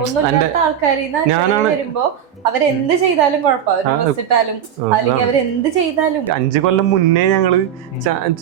ഒന്നുമില്ലാത്ത ആൾക്കാരിന്ന് വരുമ്പോ അവരെന്ത് ചെയ്താലും കുഴപ്പമിട്ടാലും അല്ലെങ്കിൽ അവരെന്ത് ചെയ്താലും 5 കൊല്ലം മുന്നേ ഞങ്ങള്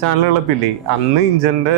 ചാനലുള്ളപ്പില്ലേ അന്ന് ഇഞ്ചന്റെ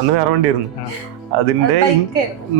അന്ന് വേറെ വണ്ടിയായിരുന്നു അതിന്റെ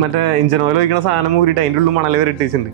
മറ്റേ ഇഞ്ചൻ ഓയിൽ ഒഴിക്കണ സാധനം ഊരിട്ട് അതിന്റെ ഉള്ളിൽ മണല് വരെ ഇട്ടിട്ടുണ്ട്.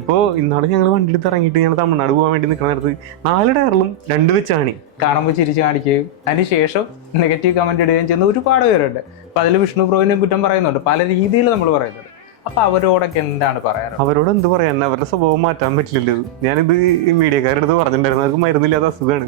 ഇപ്പോ ഇന്നാള് ഞങ്ങൾ വണ്ടി എടുത്ത് ഇറങ്ങിയിട്ട് ഞങ്ങൾ തമിഴ്നാട് പോകാൻ വേണ്ടി നിൽക്കുന്ന നേരത്ത് 4 ടയറിലും 2 വെച്ചാണ് കാണുമ്പോൾ ചിരിച്ചു കാണിക്കുകയും അതിനുശേഷം നെഗറ്റീവ് കമന്റ് ഇടുകയും ചെയ്യുന്ന ഒരുപാട് പേരുണ്ട്. അപ്പൊ അതിൽ വിഷ്ണു ബ്രോവിനെയും കുറ്റം പറയുന്നുണ്ട്, പല രീതിയിൽ നമ്മൾ പറയുന്നുണ്ട്. അപ്പൊ അവരോടൊക്കെ എന്താണ് പറയാറ്? അവരോട് എന്ത് പറയാൻ, അവരുടെ സ്വഭാവം മാറ്റാൻ പറ്റില്ലല്ലോ. ഞാനിത് മീഡിയക്കാരുടെ അടുത്ത് പറഞ്ഞിട്ടുണ്ടായിരുന്നു, അവർക്ക് മരുന്നില്ലാത്ത അസുഖമാണ്.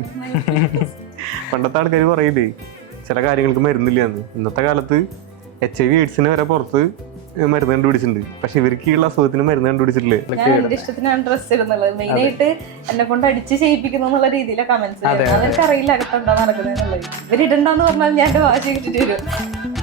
പണ്ടത്തെ ആൾക്കാർ പറയില്ലേ ചില കാര്യങ്ങൾക്ക് മരുന്നില്ലാന്ന്. ഇന്നത്തെ കാലത്ത് HIV AIDS വരെ പുറത്ത് മരുന്ന് കണ്ടുപിടിച്ചിട്ടുണ്ട്. പക്ഷെ ഇവർക്ക് ഈ അസുഖത്തിന് മരുന്ന് കണ്ടുപിടിച്ചിട്ടില്ലേ? ഞാൻ എന്റെ ഇഷ്ടത്തിനാണ് ഡ്രസ് ഇടുന്നുള്ളത്. മെയിനായിട്ട് എന്നെ കൊണ്ട് അടിച്ച് ചെയ്യിപ്പിക്കുന്നു എന്നുള്ള രീതിയിലെ കമന്റ്സ്. അവർക്ക് അറിയില്ല അകത്തെന്താ നടക്കുന്നത്. ഇവരിടണ്ടെന്ന് പറഞ്ഞാൽ ഞാൻ എന്റെ വാശി കിട്ടിട്ട് വരും.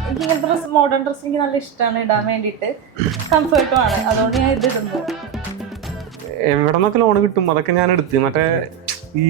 എനിക്ക് ഇങ്ങനത്തെ ഡ്രസ്, മോഡേൺ ഡ്രസ് എനിക്ക് നല്ല ഇഷ്ടമാണ് ഇടാൻ വേണ്ടിയിട്ട്, കംഫർട്ടും ആണ്. അതുകൊണ്ട് ഞാൻ ഇത് ഇടുന്നു. എവിടെ നിന്നൊക്കെ ലോണ് കിട്ടും അതൊക്കെ ഞാൻ എടുത്ത് മറ്റേ ഈ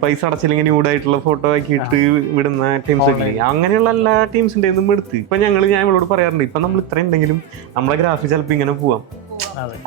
പൈസ അടച്ചില്ലെങ്കിൽ ന്യൂഡായിട്ടുള്ള ഫോട്ടോ ആക്കിയിട്ട് വിടുന്ന ടീംസ് ഒക്കെ അങ്ങനെയുള്ള എല്ലാ ടീംസിന്റെ എടുത്ത് ഇപ്പൊ ഞാൻ ഇവളോട് പറയാറുണ്ട്, ഇപ്പൊ നമ്മൾ ഇത്ര ഉണ്ടെങ്കിലും നമ്മളെ ഗ്രാഫിൽ ചിലപ്പോൾ ഇങ്ങനെ പോവാം.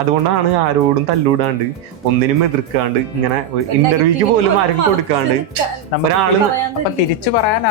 അതുകൊണ്ടാണ് ആരോടും തല്ലൂടാണ്ട് ഒന്നിനും എതിർക്കാണ്ട് ഇങ്ങനെ ഇന്റർവ്യൂക്ക് പോലും ആരും കൊടുക്കാണ്ട് ഒരാള് തിരിച്ചു പറയാൻ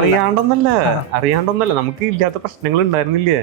അറിയാണ്ടൊന്നല്ല നമുക്ക് ഇല്ലാത്ത പ്രശ്നങ്ങൾ ഉണ്ടായിരുന്നില്ലേ.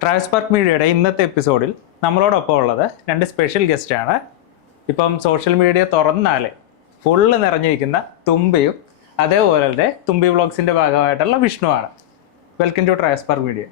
ട്രാവൽസ്പാർക്ക് മീഡിയയുടെ ഇന്നത്തെ എപ്പിസോഡിൽ നമ്മളോടൊപ്പം ഉള്ളത് 2 സ്പെഷ്യൽ ഗസ്റ്റ് ആണ്. ഇപ്പം സോഷ്യൽ മീഡിയ തുറന്നാല് ഫുള്ള് നിറഞ്ഞിരിക്കുന്ന തുമ്പിയും അതേപോലെ തന്നെ തുമ്പി വ്ളോഗ്സിന്റെ ഭാഗമായിട്ടുള്ള വിഷ്ണുവാണ്. Welcome to Travel Spark Media.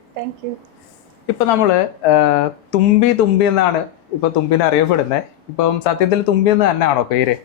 ഇപ്പൊ നമ്മള് തുമ്പി എന്നാണ് ഇപ്പൊ തുമ്പിനെ അറിയപ്പെടുന്നത്. ഇപ്പം സത്യത്തിൽ തുമ്പി എന്ന് തന്നെയാണോ പേര്?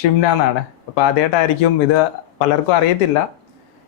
ഷിംന എന്നാണ്. അപ്പൊ ആദ്യമായിട്ടായിരിക്കും ഇത്, പലർക്കും അറിയത്തില്ല.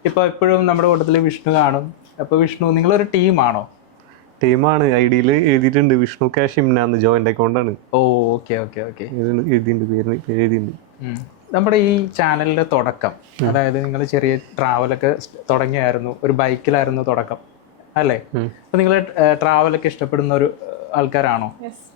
ഇപ്പൊ എപ്പോഴും നമ്മുടെ കൂട്ടത്തില് വിഷ്ണു കാണും. അപ്പൊ വിഷ്ണു, നിങ്ങളൊരു ടീമാണോ? ടീമാണ്. ഐഡിയിൽ എഴുതിയിട്ടുണ്ട് വിഷ്ണു ഷിംന ജോയിന്റ് അക്കൗണ്ടാണ്. ഓക്കെ. എഴുതിയിട്ടുണ്ട്. നമ്മുടെ ഈ ചാനലിന്റെ തുടക്കം, അതായത് നിങ്ങൾ ചെറിയ ട്രാവലൊക്കെ തുടങ്ങിയായിരുന്നു, ഒരു ബൈക്കിലായിരുന്നു തുടക്കം അല്ലേ? അപ്പൊ നിങ്ങൾ ട്രാവലൊക്കെ ഇഷ്ടപ്പെടുന്ന ഒരു ആൾക്കാരാണോ?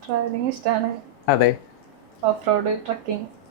ട്രാവലിംഗ് ഇഷ്ടമാണ്. അതെ. ഓഫ് റോഡ്,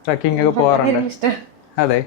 ട്രക്കിംഗ് ഒക്കെ പോകാറുണ്ട്. അതെ.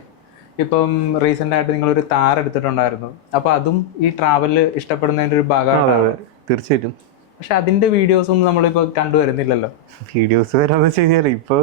ഇപ്പം റീസെന്റ് ആയിട്ട് നിങ്ങളൊരു താർ എടുത്തിട്ടുണ്ടായിരുന്നു. അപ്പൊ അതും ഈ ട്രാവല് ഇഷ്ടപ്പെടുന്നതിന്റെ ഒരു ഭാഗമാണ്. തീർച്ചയായിട്ടും. പക്ഷെ അതിന്റെ വീഡിയോസ് ഒന്നും നമ്മളിപ്പോ കണ്ടുവരുന്നില്ലല്ലോ. വീഡിയോസ് വരാന്ന് വെച്ച് കഴിഞ്ഞാൽ ഇപ്പൊ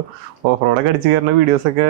ഓഫ് റോഡൊക്കെ അടിച്ചു കയറുന്ന വീഡിയോസ് ഒക്കെ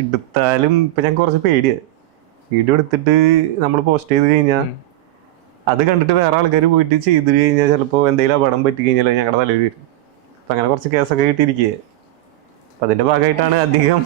എടുത്താലും ഇപ്പൊ ഞാൻ കുറച്ച് പേടിയാണ്. വീഡിയോ എടുത്തിട്ട് നമ്മൾ പോസ്റ്റ് ചെയ്ത് കഴിഞ്ഞാൽ അത് കണ്ടിട്ട് വേറെ ആൾക്കാർ പോയിട്ട് ചെയ്ത് കഴിഞ്ഞാൽ ചിലപ്പോൾ എന്തെങ്കിലും അപകടം പറ്റി കഴിഞ്ഞാൽ ഞങ്ങളുടെ തലയിൽ വരും. അപ്പൊ അങ്ങനെ കുറച്ച് കേസൊക്കെ കിട്ടിയിരിക്കുക. അപ്പൊ അതിന്റെ ഭാഗമായിട്ടാണ് അധികം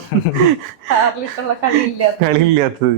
കളിയില്ലാത്തത്.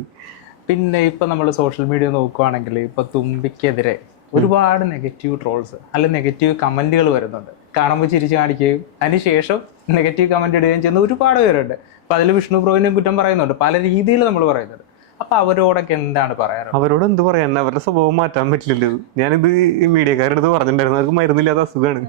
പിന്നെ ഇപ്പൊ നമ്മൾ സോഷ്യൽ മീഡിയ നോക്കുവാണെങ്കിൽ ഇപ്പൊ തുമ്പിക്കെതിരെ ഒരുപാട് നെഗറ്റീവ് ട്രോൾസ് അല്ല നെഗറ്റീവ് കമന്റുകൾ വരുന്നുണ്ട്. കാണുമ്പോൾ ചിരിച്ചു കാണിക്കുകയും അതിനുശേഷം നെഗറ്റീവ് കമന്റ് ഇടുകയും ചെയ്യുന്ന ഒരുപാട് പേരുണ്ട്. അപ്പൊ അതിൽ വിഷ്ണു ബ്രോവിനെയും കുറ്റം പറയുന്നുണ്ട്, പല രീതിയിൽ നമ്മൾ പറയുന്നുണ്ട്. അപ്പൊ അവരോടൊക്കെ എന്താണ് പറയാറ്? അവരോട് എന്ത് പറയാൻ, അവരുടെ സ്വഭാവം മാറ്റാൻ പറ്റില്ലല്ലോ. ഞാനിത് മീഡിയക്കാരുടെ അടുത്ത് പറഞ്ഞിട്ടുണ്ടായിരുന്നു, അവർക്ക് മരുന്നില്ലാത്ത അസുഖമാണ്.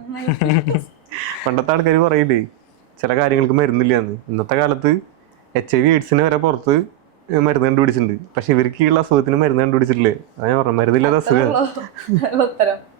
പണ്ടത്തെ ആൾക്കാർ പറയില്ലേ ചില കാര്യങ്ങൾക്ക് മരുന്നില്ലാന്ന്. ഇന്നത്തെ കാലത്ത് HIV AIDS വരെ പുറത്ത് മരുന്ന് കണ്ടുപിടിച്ചിട്ടുണ്ട്. പക്ഷെ ഇവർക്ക് ഈ അസുഖത്തിന് മരുന്ന് കണ്ടുപിടിച്ചിട്ടില്ലേ? അതാ ഞാൻ പറഞ്ഞു, മരുന്നില്ലാത്ത അസുഖം.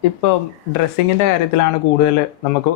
ഇപ്പൊ ഡ്രസ്സിങ്ങിന്റെ കാര്യത്തിലാണ് കൂടുതൽ നമുക്ക്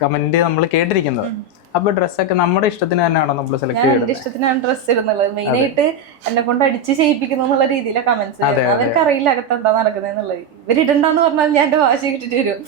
കമന്റ് നമ്മൾ കേട്ടിരിക്കുന്നത്. അപ്പൊ ഡ്രസ്സൊക്കെ നമ്മുടെ ഇഷ്ടത്തിന് തന്നെയാണോ നമ്മൾ സെലക്ട് ചെയ്യുന്നത്? എന്റെ ഇഷ്ടത്തിനാണ് ഡ്രസ് ഇടുന്നുള്ളത്. മെയിനായിട്ട് എന്നെ കൊണ്ട് അടിച്ച് ചെയ്യിപ്പിക്കുന്നു എന്നുള്ള രീതിയിലെ കമന്റ്സ്. അവർക്ക് അറിയില്ല അകത്തെന്താ നടക്കുന്നത്. ഇവരിടണ്ടെന്ന് പറഞ്ഞാൽ ഞാൻ എന്റെ വാശി കിട്ടിട്ട് വരും.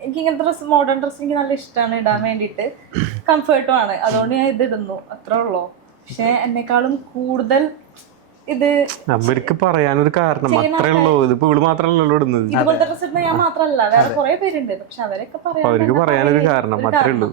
എനിക്ക് ഇങ്ങനത്തെ ഡ്രസ്, മോഡേൺ ഡ്രസ് എനിക്ക് നല്ല ഇഷ്ടമാണ് ഇടാൻ വേണ്ടിയിട്ട്, കംഫർട്ടും ആണ്. അതുകൊണ്ട് ഞാൻ ഇത് ഇടുന്നു, അത്രേ ഉള്ളൂ. പക്ഷെ എന്നെക്കാളും കൂടുതൽ ഇത് അവർക്ക് പറയാനൊരു കാരണം അത്രേ ഉള്ളൂ. ഇതിപ്പോ ഇവള് മാത്രമല്ലല്ലോ ഇടുന്നത്. ഇതുപോലത്തെ ഡ്രസ് ഇടുന്ന ഞാൻ മാത്രമല്ല, വേറെ കുറെ പേരുണ്ട്. പക്ഷെ അവർക്ക് പറയാനൊരു കാരണം അത്രേ ഉള്ളൂ.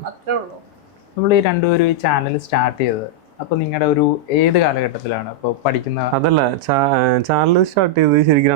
നമ്മൾ ഈ രണ്ടുപേരും ഈ ചാനൽ സ്റ്റാർട്ട് ചെയ്തത് അപ്പൊ നിങ്ങളുടെ ഒരു ഏത് കാലഘട്ടത്തിലാണ്? ഇപ്പൊ പഠിക്കുന്ന? അതല്ല, ചാനൽ സ്റ്റാർട്ട് ചെയ്തത് ശരിക്കും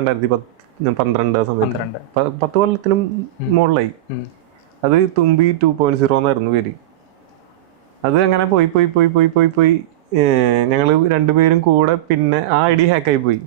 2012 സമയത്ത്, 10 കൊല്ലത്തിനും മുകളിലായി. അത് തുമ്പി 2.0 എന്നായിരുന്നു പേര്. അത് അങ്ങനെ പോയി ഞങ്ങൾ രണ്ടുപേരും കൂടെ. പിന്നെ ആ ഐഡി ഹാക്കായി പോയി.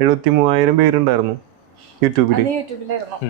73,000 പേരുണ്ടായിരുന്നു യൂട്യൂബില്.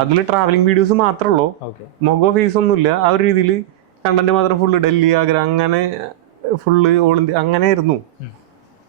അതിൽ ട്രാവലിംഗ് വീഡിയോസ് മാത്രമേ ഉള്ളൂ, മുഖോ ഫേസ് ഒന്നുമില്ല. ആ ഒരു രീതിയിൽ കണ്ടന്റ് മാത്രം ഫുള്ള് ഡൽഹി, ആഗ്ര, അങ്ങനെ ഫുള്ള് ഓൾ ഇന്ത്യ അങ്ങനെ ആയിരുന്നു.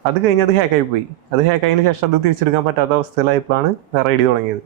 അത് കഴിഞ്ഞ് അത് ഹാക്കായി പോയി. അത് ഹാക്കായതിനു ശേഷം അത് തിരിച്ചെടുക്കാൻ പറ്റാത്ത അവസ്ഥയിലായപ്പോഴാണ് വേറെ ഐഡി തുടങ്ങിയത്.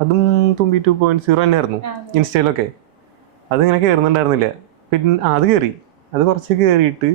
അതും തുമ്പി 2.0 തന്നെയായിരുന്നു ഇൻസ്റ്റയിലൊക്കെ. അതിങ്ങനെ കയറുന്നുണ്ടായിരുന്നില്ല. പിന്നെ അത് കയറി, അത് കുറച്ച് കയറിയിട്ട്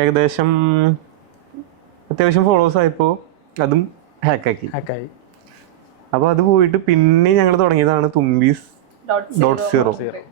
ഏകദേശം അത്യാവശ്യം ഫോളോവേഴ്സ് ആയപ്പോൾ അതും ഹാക്കായി. അപ്പോൾ അത് പോയിട്ട് പിന്നെ ഞങ്ങൾ തുടങ്ങിയതാണ് തുമ്പീസ് .0.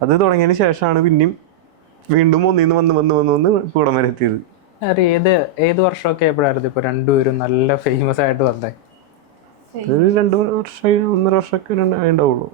അത് തുടങ്ങിയതിന് ശേഷമാണ് പിന്നെയും വീണ്ടും ഒന്നിന്ന് വന്ന് ഇവിടം വരെ എത്തിയത്. ഏത് വർഷമൊക്കെ എപ്പോഴായിരുന്നു ഇപ്പൊ രണ്ടുപേരും നല്ല ഫേമസ് ആയിട്ട് വന്നേ? ഒരു 2 വർഷം 1.5 വർഷമൊക്കെ ഉണ്ടാവുള്ളൂ.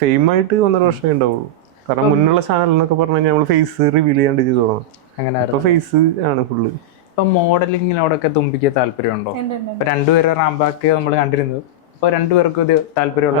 ഫെയിമായിട്ട് 1.5 വർഷമേ ഉണ്ടാവുള്ളൂ. കാരണം മുന്നുള്ള ചാനൽ എന്നൊക്കെ പറഞ്ഞു കഴിഞ്ഞാൽ നമ്മൾ ഫേസ് റിവീൽ ചെയ്യാണ്ട് ചെയ്ത് തുടങ്ങും. അങ്ങനെ ഇപ്പൊ ഫേസ് ആണ് ഫുള്ള്. ഇപ്പൊ മോഡലിങ്ങിനോടൊക്കെ തുമ്പിക്ക് താല്പര്യമുണ്ടോ? ഇപ്പൊ രണ്ടുപേരും റാംബാക്ക് നമ്മൾ കണ്ടിരുന്നു. അപ്പൊ രണ്ടുപേർക്കും ഇത് താല്പര്യമുള്ള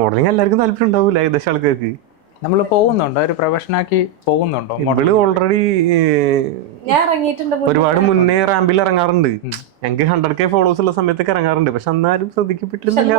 മോഡലിംഗ് എല്ലാവർക്കും താല്പര്യം ഉണ്ടാവില്ല ഏകദേശം ആൾക്കാർക്ക്. നമ്മൾ പോകുന്നുണ്ടോ, ഒരു പ്രൊഫഷനാക്കി പോകുന്നുണ്ടോ? ഇവള് ഓൾറെഡി ഞാൻ ഇറങ്ങിയിട്ടുണ്ട്. ഒരുപാട് മുന്നേ റാമ്പിൽ ഇറങ്ങാറുണ്ട്. ഞങ്ങൾക്ക് 100K ഫോളോവേഴ്സ് ഉള്ള സമയത്തൊക്കെ ഇറങ്ങാറുണ്ട്. പക്ഷെ അന്നാരും ശ്രദ്ധിക്കപ്പെട്ടിരുന്നില്ല.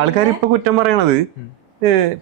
ആൾക്കാർ ഇപ്പൊ കുറ്റം പറയണത്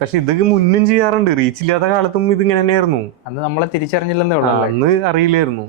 പക്ഷെ ഇത് മുന്നും ചെയ്യാറുണ്ട്. റീച്ച് ഇല്ലാത്ത കാലത്തും ഇത് ഇങ്ങനെ തന്നെയായിരുന്നു. അന്ന് നമ്മളെ തിരിച്ചറിഞ്ഞില്ലെന്നേ ഉള്ളൂ. അന്ന് അറിയില്ലായിരുന്നു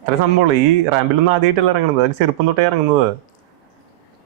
അത്ര സംഭവം. ഈ റാമ്പിലൊന്നും ആദ്യമായിട്ടല്ല ഇറങ്ങുന്നത്, അത് ചെറുപ്പം തൊട്ടേ ഇറങ്ങുന്നത്.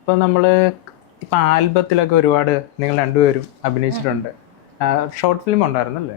ഇപ്പൊ നമ്മള് ഇപ്പൊ ആൽബത്തിലൊക്കെ ഒരുപാട് നിങ്ങൾ രണ്ടുപേരും അഭിനയിച്ചിട്ടുണ്ട്. ഷോർട്ട് ഫിലിം ഉണ്ടായിരുന്നല്ലേ?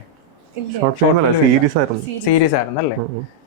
സീരീസ് ആയിരുന്നല്ലേ?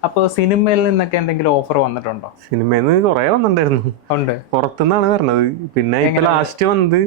അപ്പൊ സിനിമയിൽ നിന്നൊക്കെ എന്തെങ്കിലും ഓഫർ വന്നിട്ടുണ്ടോ? സിനിമയിൽ നിന്ന് കുറെ വന്നിട്ടുണ്ടായിരുന്നു. ഉണ്ട്, പുറത്തുനിന്നാണ് പറഞ്ഞത്. പിന്നെ ഇപ്പൊ ലാസ്റ്റ് വന്നത്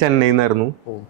ചെന്നൈയിൽ നിന്നായിരുന്നു.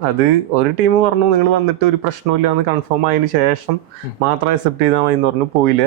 അത് ഒരു ടീം പറഞ്ഞു നിങ്ങൾ വന്നിട്ട് ഒരു പ്രശ്നമില്ല എന്ന് കൺഫേം ആയതിനു ശേഷം മാത്രം അക്സെപ്റ്റ് ചെയ്താൽ മതി എന്ന് പറഞ്ഞു. പോയില്ല.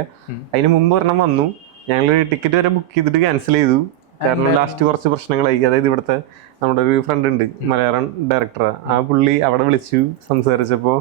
അതിന് മുമ്പ് ഒരെണ്ണം വന്നു. ഞങ്ങൾ ടിക്കറ്റ് വരെ ബുക്ക് ചെയ്തിട്ട് ക്യാൻസൽ ചെയ്തു. കാരണം ലാസ്റ്റ് കുറച്ച് പ്രശ്നങ്ങളായി. അതായത് ഇവിടുത്തെ നമ്മുടെ ഒരു ഫ്രണ്ട് ഉണ്ട്, മലയാളം ഡയറക്ടറാ. ആ പുള്ളി അവിടെ വിളിച്ചു സംസാരിച്ചപ്പോൾ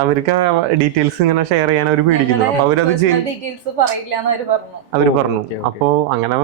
അവർക്ക് ഡീറ്റെയിൽസ് ഇങ്ങനെ ഷെയർ ചെയ്യാൻ അവർ പേടിക്കുന്നു. അപ്പൊ അവരത് അവര് പറഞ്ഞു. അപ്പോ അങ്ങനെ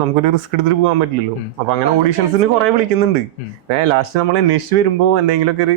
നമുക്കൊരു റിസ്ക് എടുത്തിട്ട് പോകാൻ പറ്റില്ലല്ലോ. അപ്പൊ അങ്ങനെ ഓഡീഷൻസിന് കുറെ വിളിക്കുന്നുണ്ട്. ലാസ്റ്റ് നമ്മൾ അന്വേഷിച്ച് വരുമ്പോ എന്തെങ്കിലുമൊക്കെ ഒരു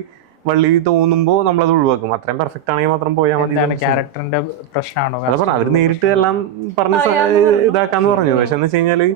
വള്ളി തോന്നുമ്പോ നമ്മളത് ഒഴിവാക്കും. അത്രയും പെർഫെക്റ്റ് ആണെങ്കിൽ മാത്രം പോയാൽ മതി. ക്യാരക്ടറിന്റെ പ്രശ്നമാണോ? അതാ പറഞ്ഞു, അവര് നേരിട്ട് എല്ലാം പറഞ്ഞ് ഇതാക്കാന്ന് പറഞ്ഞു. പക്ഷെ എന്ന് വെച്ച് കഴിഞ്ഞാല്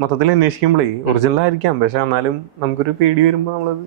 മൊത്തത്തിൽ അന്വേഷിക്കുമ്പോഴേ ഒറിജിനൽ ആയിരിക്കാം. പക്ഷെ എന്നാലും നമുക്കൊരു പേടി വരുമ്പോൾ നമ്മളത്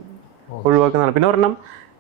ഒഴിവാക്കുന്നതാണ്. പിന്നെ ഒരെണ്ണം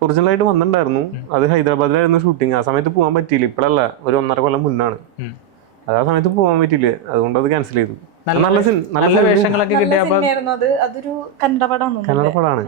ഒറിജിനലായിട്ട് വന്നിട്ടുണ്ടായിരുന്നു. അത് ഹൈദരാബാദിലായിരുന്നു ഷൂട്ടിങ്. ആ സമയത്ത് പോകാൻ പറ്റിയില്ല. ഇപ്പോഴല്ല, ഒരു 1.5 കൊല്ലം മുന്നാണ്. അത് ആ സമയത്ത് പോകാൻ പറ്റിയില്ല. അതുകൊണ്ട് അത് ക്യാൻസൽ ചെയ്തു. നല്ല വേഷങ്ങളൊക്കെ കിട്ടിയപ്പോ അതൊരു കന്നഡ പടമാണ്.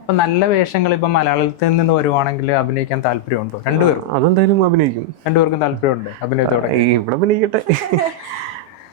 അപ്പൊ നല്ല വേഷങ്ങൾ ഇപ്പൊ മലയാളത്തിൽ നിന്ന് വരുവാണെങ്കിൽ അഭിനയിക്കാൻ താല്പര്യമുണ്ടോ? രണ്ടുപേരും അതെന്തായാലും അഭിനയിക്കും. രണ്ടുപേർക്കും താല്പര്യമുണ്ട് അഭിനയത്തോടെ. ഇവിടെ അഭിനയിക്കട്ടെ.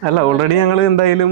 അല്ല, ഓൾറെഡി ഞങ്ങൾ എന്തായാലും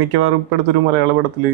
മിക്കവാറും ഇപ്പൊ അടുത്തൊരു മലയാള പടത്തില്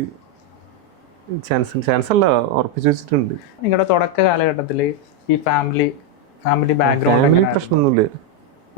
ചാൻസ് അല്ല ഉറപ്പിച്ചു വെച്ചിട്ടുണ്ട്. നിങ്ങളുടെ തുടക്ക കാലഘട്ടത്തില് ഈ ഫാമിലി ബാക്ക്ഗ്രൗണ്ട് പ്രശ്നമൊന്നുമില്ല.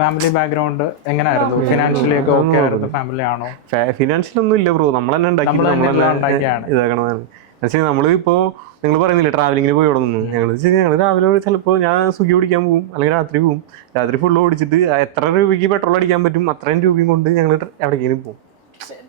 ഫാമിലി ബാക്ക്ഗ്രൗണ്ട് എങ്ങനെയായിരുന്നു? ഫിനാൻഷ്യലി ഒക്കെ ഓക്കെ ആയിരുന്നു? ഫാമിലി ആണോ? ഫിനാൻഷ്യൽ ഒന്നും ഇല്ല ബ്രോ. നമ്മൾ തന്നെ ഉണ്ടാക്കിയാണ് ഇതാക്കണതാണ്. പക്ഷേ നമ്മൾ ഇപ്പോ നിങ്ങൾ പറയുന്നില്ല ട്രാവലിങ്ങിന് പോയി ഓടുന്നു. ഞങ്ങൾ രാവിലെ ചിലപ്പോൾ ഞാൻ സ്വിഗ്ഗി ഓടിക്കാൻ പോകും, അല്ലെങ്കിൽ രാത്രി പോകും. രാത്രി ഫുള്ള് ഓടിച്ചിട്ട് എത്ര രൂപയ്ക്ക് പെട്രോൾ അടിക്കാൻ പറ്റും അത്രയും രൂപയും കൊണ്ട് ഞങ്ങൾ എവിടേക്കും പോകും.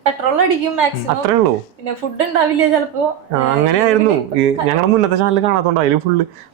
പെട്രോൾ അടിക്കും അത്രേ ഉള്ളൂ. പിന്നെ ഫുഡ് ഉണ്ടാവില്ല ചിലപ്പോ. അങ്ങനെയായിരുന്നു. ഞങ്ങളുടെ മുന്നത്തെ ചാനൽ കാണാത്തോണ്ട്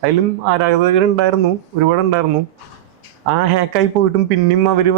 അതിലും ആരാധകരുണ്ടായിരുന്നു, ഒരുപാട് ഉണ്ടായിരുന്നു. ആ ഹാക്കായി പോയിട്ടും പിന്നെയും അവര്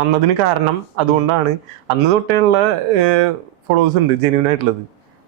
വന്നതിന് കാരണം അതുകൊണ്ടാണ്. അന്ന് തൊട്ടേയുള്ള ഫോളോവേഴ്സ് ഉണ്ട് ജെന്യൂൻ ആയിട്ടുള്ളത്.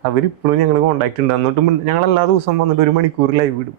അവരിപ്പോഴും ഞങ്ങൾ കോണ്ടാക്ട് ഉണ്ട്. എന്നിട്ടും ഞങ്ങൾ എല്ലാ ദിവസവും വന്നിട്ട് 1 മണിക്കൂർ ലൈവ് ഇടും.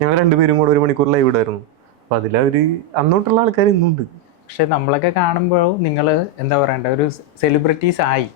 ഞങ്ങൾ രണ്ടുപേരും കൂടെ 1 മണിക്കൂർ ലൈവ് ഇടായിരുന്നു. അപ്പൊ അതിലവര് അന്നോട്ടുള്ള ആൾക്കാർ ഇന്നുണ്ട്. പക്ഷെ നമ്മളൊക്കെ കാണുമ്പോൾ നിങ്ങൾ എന്താ പറയണ്ട, ഒരു സെലിബ്രിറ്റീസ് ആയി.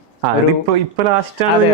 ഇപ്പൊ ലാസ്റ്റാണ്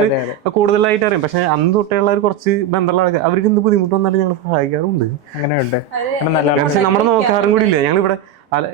കൂടുതലായിട്ട് അറിയാം. പക്ഷെ അന്ന് തൊട്ടുള്ള കുറച്ച് ബന്ധമുള്ള ആൾക്കാർ അവർക്ക് എന്ത് ബുദ്ധിമുട്ട് വന്നാലും ഞങ്ങൾ സഹായിക്കാറുണ്ട്. അങ്ങനെയുണ്ട്. പക്ഷെ നമ്മളെ നോക്കാറും കൂടി ഇല്ല. ഞങ്ങൾ ഇവിടെ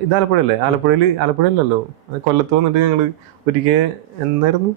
ഇത് ആലപ്പുഴയല്ലേ? ആലപ്പുഴയിലല്ലോ, കൊല്ലത്ത് വന്നിട്ട് ഞങ്ങൾ ഒരിക്കൽ എന്നായിരുന്നു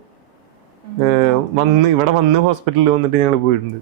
ഇവിടെ വന്ന് ഹോസ്പിറ്റലിൽ വന്നിട്ട് ഞങ്ങൾ പോയിട്ടുണ്ട്.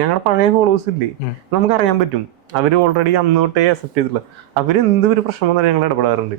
ഞങ്ങളുടെ പഴയ ഫോളോവേഴ്സ് ഇല്ലേ, നമുക്കറിയാൻ പറ്റും. അവര് ഓൾറെഡി അന്ന് തൊട്ടേ അക്സെപ്റ്റ് ചെയ്തിട്ടുള്ള അവര് എന്തൊരു പ്രശ്നം വന്നാൽ ഞങ്ങൾ ഇടപെടാറുണ്ട്.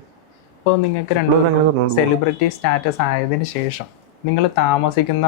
ഇപ്പോൾ നിങ്ങൾക്ക് രണ്ടുപേരും സെലിബ്രിറ്റി സ്റ്റാറ്റസ് ആയതിനു ശേഷം നിങ്ങൾ താമസിക്കുന്ന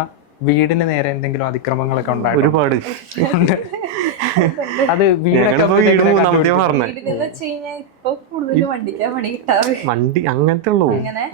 വീടിന് നേരെ എന്തെങ്കിലും അതിക്രമങ്ങളൊക്കെ ഉണ്ടായി? ഒരുപാട്. അത് വണ്ടി അങ്ങനത്തെ ഉള്ളൂ.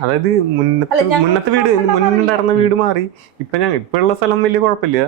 അതായത് മുന്നത്തെ മുന്നുണ്ടായിരുന്ന വീട് മാറി. ഇപ്പൊ ഉള്ള സ്ഥലം വലിയ കുഴപ്പമില്ല,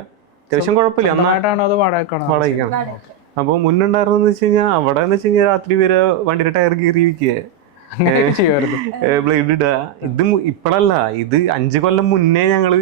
അത്യാവശ്യം കുഴപ്പമില്ല. നന്നായിട്ടാണോ അത് വാടകയ്ക്കാണോ? അപ്പൊ മുന്നുണ്ടായിരുന്നെന്ന് വെച്ച് കഴിഞ്ഞാൽ അവിടെ എന്ന് വെച്ച് കഴിഞ്ഞാൽ രാത്രി വരെ വണ്ടിയുടെ ടയർ കീറി ഇരിക്കുക, ബ്ലേഡ് ഇടുക. ഇത് ഇപ്പഴല്ല, ഇത് 5 കൊല്ലം മുന്നേ ഞങ്ങള്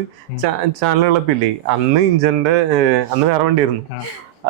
ചാനലുകളപ്പില്ലേ, അന്ന് വേറെ വണ്ടിയായിരുന്നു.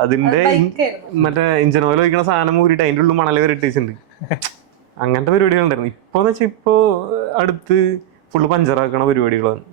അതിന്റെ മറ്റേ ഇഞ്ചൻ ഓയിൽ ഒഴിക്കണ സാധനം ഊരിട്ട് അതിന്റെ ഉള്ളിൽ മണല് വരെ ഇട്ടിട്ടുണ്ട്. അങ്ങനത്തെ പരിപാടികളുണ്ടായിരുന്നു. ഇപ്പോന്ന് വെച്ചാൽ ഇപ്പോ അടുത്ത് ഫുള്ള് പഞ്ചറാക്കണ പരിപാടികളാണ്.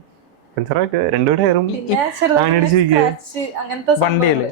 പഞ്ചറൊക്കെ 2 ടയറും പിന്നെ ചെറുതായിട്ട് scratch അങ്ങനത്തെ വണ്ടിയില്?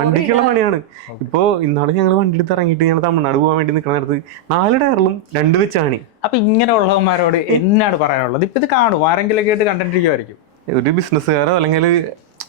വണ്ടിക്കുള്ള പണിയാണ്. ഇപ്പോ ഇന്നാള് ഞങ്ങൾ വണ്ടി എടുത്ത് ഇറങ്ങിയിട്ട് ഞങ്ങൾ തമിഴ്നാട് പോകാൻ വേണ്ടി നിൽക്കുന്ന നേരത്ത് 4 ടയറിലും 2 വെച്ചാണ്. അപ്പൊ ഇങ്ങനെയുള്ളവന്മാരോട് എന്നാണ് പറയാനുള്ളത്? ഇപ്പൊ ഇത് കാണും, ആരെങ്കിലൊക്കെ ആയിട്ട് കണ്ടിരിക്കുമായിരിക്കും. ഒരു ബിസിനസ്സുകാരോ അല്ലെങ്കിൽ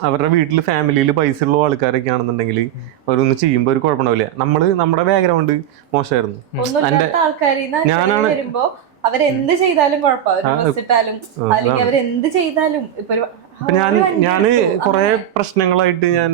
അവരുടെ വീട്ടിൽ ഫാമിലിയിൽ പൈസ ഉള്ള ആൾക്കാരൊക്കെ ആണെന്നുണ്ടെങ്കിൽ അവരൊന്ന് ചെയ്യുമ്പോൾ ഒരു കുഴപ്പമുണ്ടാവില്ല. നമ്മുടെ ബാക്ക്ഗ്രൗണ്ട് മോശമായിരുന്നു. ഒന്നുമില്ലാത്ത ആൾക്കാർ വരുമ്പോ അവരെന്ത് ചെയ്താലും കുഴപ്പമിട്ടാലും അല്ലെങ്കിൽ അവരെന്ത് ചെയ്താലും ഇപ്പൊ ഞാന് കുറെ പ്രശ്നങ്ങളായിട്ട് ഞാൻ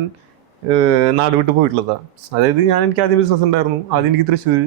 നാട് വിട്ട് പോയിട്ടുള്ളതാ. അതായത് എനിക്ക് ആദ്യം ബിസിനസ് ഉണ്ടായിരുന്നു. ആദ്യം എനിക്ക് തൃശ്ശൂർ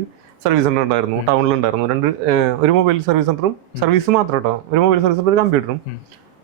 സർവീസ് സെന്റർ ഉണ്ടായിരുന്നു, ടൗണിലുണ്ടായിരുന്നു. ഒരു മൊബൈൽ സർവീസ് സെന്ററും, സർവീസ് മാത്രം കേട്ടോ, ഒരു മൊബൈൽ സർവീസ് സെന്റർ, ഒരു കമ്പ്യൂട്ടറും.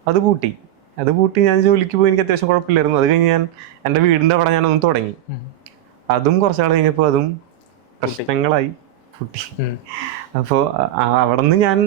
അത് പൂട്ടി ഞാൻ ജോലിക്ക് പോയി. എനിക്ക് അത്യാവശ്യം കുഴപ്പമില്ലായിരുന്നു. അത് കഴിഞ്ഞ് ഞാൻ എൻ്റെ വീടിൻ്റെ അവിടെ ഞാനൊന്ന് തുടങ്ങി. അതും കുറച്ചാൾ കഴിഞ്ഞപ്പോൾ അതും പ്രശ്നങ്ങളായി, പൂട്ടി. അപ്പോൾ അവിടെ നിന്ന് ഞാൻ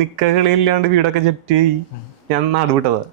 നിക്കകളില്ലാണ്ട് വീടൊക്കെ ജപ്റ്റ് ചെയ്ത് ഞാൻ നാട് വിട്ടതാണ്.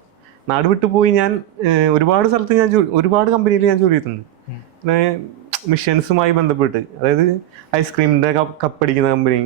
നാട് വിട്ടു പോയി ഞാൻ ഒരുപാട് സ്ഥലത്ത് ഒരുപാട് കമ്പനിയിൽ ഞാൻ ജോലി ചെയ്തിട്ടുണ്ട്. പിന്നെ മിഷൻസുമായി ബന്ധപ്പെട്ട്, അതായത് ഐസ്ക്രീമിൻ്റെ കപ്പടിക്കുന്ന കമ്പനി,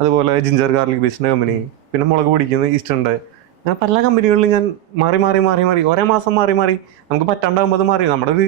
അതുപോലെ ജിഞ്ചർ ഗാർലിക് പേസ്റ്റിൻ്റെ കമ്പനി, പിന്നെ മുളക് പൊടിക്കുന്ന ഈസ്റ്ററിൻ്റെ, അങ്ങനെ പല കമ്പനികളിലും ഞാൻ മാറി ഓരോ മാസം മാറി നമുക്ക് പറ്റാണ്ടാകുമ്പോൾ അത് മാറി. നമ്മുടെ ഒരു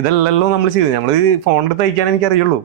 ഇതല്ലല്ലോ നമ്മൾ ചെയ്തത്. നമ്മൾ ഫോണിൽ തയ്ക്കാൻ എനിക്കറിയുള്ളൂ.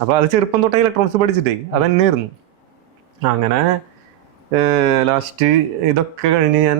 അപ്പോൾ അത് ചെറുപ്പം തൊട്ടേ ഇലക്ട്രോണിക്സ് പഠിച്ചിട്ടേ അത് തന്നെയായിരുന്നു. അങ്ങനെ ലാസ്റ്റ് ഇതൊക്കെ കഴിഞ്ഞ് ഞാൻ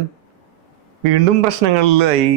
വീണ്ടും പ്രശ്നങ്ങളിലായി.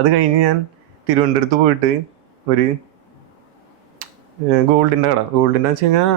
അത് കഴിഞ്ഞ് ഞാൻ തിരുവനന്തപുരത്ത് പോയിട്ട് ഒരു ഗോൾഡിൻ്റെ വെച്ച് കഴിഞ്ഞാൽ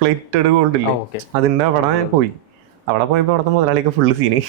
പ്ലേറ്റഡ് ഗോൾഡില്ലേ, അതിൻ്റെ അവിടെ പോയി. അവിടെ പോയപ്പോൾ അവിടുത്തെ മുതലാളിയൊക്കെ ഫുള്ള് സീന്.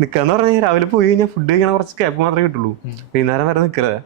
നിൽക്കാന്ന് പറഞ്ഞാൽ രാവിലെ പോയി കഴിഞ്ഞാൽ ഫുഡ് കഴിക്കണ കുറച്ച് ക്യാപ്പ് മാത്രമേ കിട്ടുള്ളൂ. വൈകുന്നേരം വരെ നിൽക്കരുത്.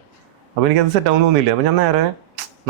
അപ്പോൾ എനിക്കത് സെറ്റാവും തോന്നിയില്ല. അപ്പോൾ ഞാൻ നേരെ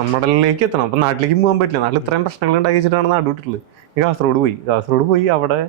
നമ്മളിലേക്ക് എത്തണം. അപ്പം നാട്ടിലേക്ക് പോകാൻ പറ്റില്ല. നാട്ടിൽ ഇത്രയും പ്രശ്നങ്ങൾ ഉണ്ടാക്കി വെച്ചിട്ടാണ് നാട് വിട്ടിട്ടുള്ളത്. കാസർഗോഡ് പോയി അവിടെ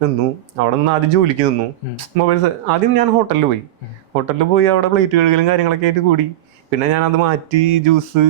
നിന്നു. അവിടെ നിന്ന് ആദ്യം ജോലിക്ക് നിന്നു. ആദ്യം ഞാൻ ഹോട്ടലിൽ പോയി അവിടെ പ്ലേറ്റ് കഴുകലും കാര്യങ്ങളൊക്കെ ആയിട്ട് കൂടി. പിന്നെ ഞാൻ അത് മാറ്റി ജ്യൂസ്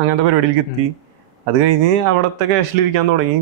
അങ്ങനത്തെ പരിപാടിയിലേക്ക് എത്തി. അത് കഴിഞ്ഞ് അവിടുത്തെ ക്യാഷിലിരിക്കാൻ തുടങ്ങി.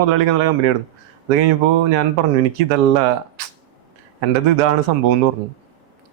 മുതലാളിക്ക് നല്ല കമ്പനി ആയിരുന്നു. അത് കഴിഞ്ഞപ്പോൾ ഞാൻ പറഞ്ഞു എനിക്കിതല്ല, എൻ്റെത് ഇതാണ് സംഭവം എന്ന് പറഞ്ഞു.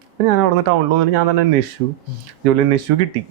അപ്പോൾ ഞാൻ അവിടെ നിന്ന് ടൗണിൽ വന്നിട്ട് ഞാൻ തന്നെ ജോലി അന്വേഷിച്ചു, കിട്ടി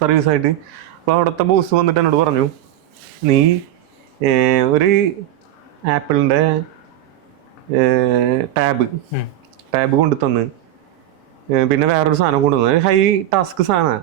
സർവീസായിട്ട്. അപ്പോൾ അവിടുത്തെ ബോസ് വന്നിട്ട് എന്നോട് പറഞ്ഞു, നീ ഒരു ആപ്പിളിൻ്റെ ടാബ് കൊണ്ടു തന്ന്, പിന്നെ വേറൊരു സാധനം കൊണ്ടുവന്നു, ഹൈ ടാസ്ക് സാധനമാണ്.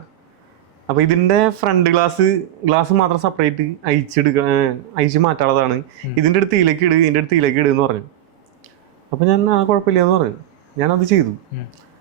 അപ്പോൾ ഇതിൻ്റെ ഫ്രണ്ട് ഗ്ലാസ് മാത്രം സെപ്പറേറ്റ് അയച്ച് മാറ്റാനുള്ളതാണ്. ഇതിൻ്റെ അടുത്ത് ഇതിലേക്ക് ഇട് എന്ന് പറഞ്ഞു. അപ്പോൾ ഞാൻ കുഴപ്പമില്ല എന്ന് പറഞ്ഞു. ഞാനത് ചെയ്തു.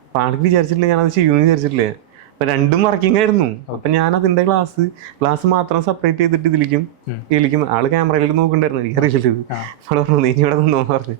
അപ്പോൾ ആൾക്ക് വിചാരിച്ചിട്ടില്ല ഞാനത് ചെയ്യുമെന്ന് വിചാരിച്ചിട്ടില്ലേ. അപ്പം രണ്ടും വർക്കിംഗ് ആയിരുന്നു. അപ്പം ഞാൻ അതിൻ്റെ ഗ്ലാസ് മാത്രം സെപ്പറേറ്റ് ചെയ്തിട്ട് ഇതിലേക്കും ആള് ക്യാമറയിൽ നോക്കണ്ടായിരുന്നു. എനിക്കറിയില്ലത്. അവിടെ പറഞ്ഞു നീ ഇവിടെ നിന്നോന്ന് പറഞ്ഞു.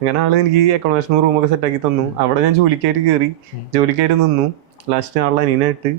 അങ്ങനെ ആള് എനിക്ക് അക്കോമഡേഷൻ റൂമൊക്കെ സെറ്റാക്കി തന്നു. അവിടെ ഞാൻ ജോലിക്കായിട്ട് നിന്നു. ലാസ്റ്റ് ആളുടെ അനിയനായിട്ട്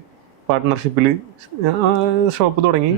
പാർട്ട്ണർഷിപ്പിൽ ഷോപ്പ് തുടങ്ങി.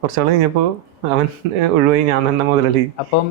കുറച്ചാൾ കഴിഞ്ഞപ്പോൾ അവൻ ഒഴിവായി, ഞാൻ തന്നെ മുതലാളി. അപ്പം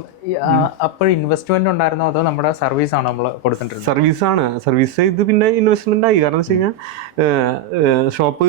അപ്പോൾ ഇൻവെസ്റ്റ്മെന്റ് ഉണ്ടായിരുന്നോ അതോ നമ്മുടെ സർവീസ് ആണോ നമ്മൾ കൊടുത്തിട്ടുണ്ട്? സർവീസ് ചെയ്ത് പിന്നെ ഇൻവെസ്റ്റ്മെന്റ് ആയി. കാരണം വെച്ച് കഴിഞ്ഞാൽ ഷോപ്പ്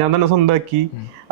ഞാൻ തന്നെ സ്വന്തമാക്കി.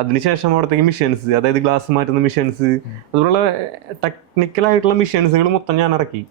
അതിനുശേഷം അവിടത്തേക്ക് മിഷൻസ്, അതായത് ഗ്ലാസ് മാറ്റുന്ന മിഷൻസ്, അതുപോലുള്ള ടെക്നിക്കലായിട്ടുള്ള മിഷൻസുകൾ മൊത്തം ഞാൻ ഇറക്കി.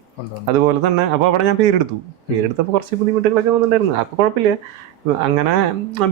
അതുപോലെ തന്നെ അപ്പോൾ അവിടെ ഞാൻ പേരെടുത്തപ്പോൾ കുറച്ച് ബുദ്ധിമുട്ടുകളൊക്കെ വന്നിട്ടുണ്ടായിരുന്നു. അപ്പോൾ കുഴപ്പമില്ല. അങ്ങനെ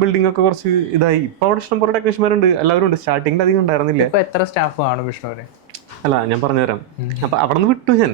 ബിൽഡിംഗ് ഒക്കെ കുറച്ച് ഇതായി. ഇപ്പോൾ അവിടെ ഇഷ്ടംപോലെ ടെക്നീഷ്യന്മാരുണ്ട്, എല്ലാവരും ഉണ്ട്. സ്റ്റാർട്ടിങ്ങിൽ അധികം ഉണ്ടായിരുന്നില്ല. ഇപ്പോൾ എത്ര സ്റ്റാഫ് ആണ് വിഷ്ണുവിന്? അല്ല ഞാൻ പറഞ്ഞുതരാം. അപ്പോൾ അവിടെ നിന്ന് വിട്ടു ഞാൻ.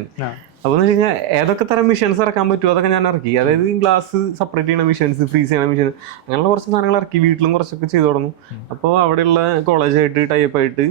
അപ്പോൾ എന്ന് വെച്ച് കഴിഞ്ഞാൽ ഏതൊക്കെ തരം മിഷൻസ് ഇറക്കാൻ പറ്റുമോ അതൊക്കെ ഞാൻ ഇറക്കി. അതായത് ഗ്ലാസ് സെപ്പറേറ്റ് ചെയ്യണ മിഷൻസ്, ഫ്രീസ് ചെയ്യണ മിഷൻ, അങ്ങനെയുള്ള കുറച്ച് സാധനങ്ങൾ ഇറക്കി. വീട്ടിലും കുറച്ചൊക്കെ ചെയ്തു തുടങ്ങും. അപ്പോൾ അവിടെയുള്ള കോളേജായിട്ട് ടൈപ്പായിട്ട്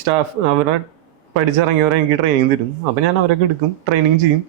സ്റ്റാഫ് അവരെ പഠിച്ചിറങ്ങിയവരെ എനിക്ക് ട്രെയിനിങ് തരും. അപ്പോൾ ഞാൻ അവരൊക്കെ എടുക്കും, ട്രെയിനിങ് ചെയ്യും.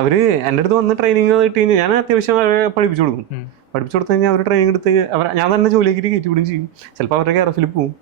അവർ എൻ്റെ അടുത്ത് വന്ന് ട്രെയിനിങ് കിട്ടി കഴിഞ്ഞാൽ ഞാൻ അത്യാവശ്യം അവരെ പഠിപ്പിച്ചു കൊടുക്കും. പഠിപ്പിച്ചു കൊടുത്തു കഴിഞ്ഞാൽ അവർ ട്രെയിനിങ് എടുത്ത് ഞാൻ തന്നെ ജോലിയാക്കി കയറ്റി വിടും ചെയ്യും. ചിലപ്പോൾ അവരുടെ കെയർഫിൽ പോവും.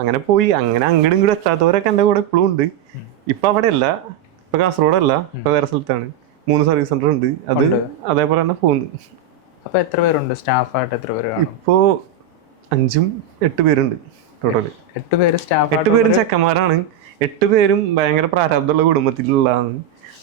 അങ്ങനെ അങ്ങോട്ടും ഇങ്ങോട്ടും എത്താത്തവരൊക്കെ എൻ്റെ കൂടെ ഇപ്പോഴും ഉണ്ട്. ഇപ്പം അവിടെ അല്ല, ഇപ്പം കാസർഗോഡല്ല, ഇപ്പം വേറെ സ്ഥലത്താണ്. 3 സർവീസ് സെൻ്റർ ഉണ്ട്. അത് അതേപോലെ തന്നെ പോകുന്നു. അപ്പോൾ എത്ര പേരുണ്ട് സ്റ്റാഫായിട്ട്? എത്ര പേര്? ഇപ്പോൾ 5-8 പേരുണ്ട് ടോട്ടല്. 8 പേര് സ്റ്റാഫ്. 8 പേരും ചെക്കന്മാരാണ്. 8 പേരും ഭയങ്കര പ്രാരാബ്ദമുള്ള കുടുംബത്തിലുള്ളതാണ്.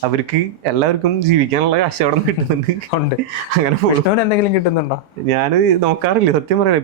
അവർക്ക് എല്ലാവർക്കും ജീവിക്കാനുള്ള കാശ് അവിടെ നിന്ന് കിട്ടുന്നുണ്ട്. അങ്ങനെ എന്തെങ്കിലും കിട്ടുന്നുണ്ടോ? ഞാൻ നോക്കാറില്ല, സത്യം പറയാം.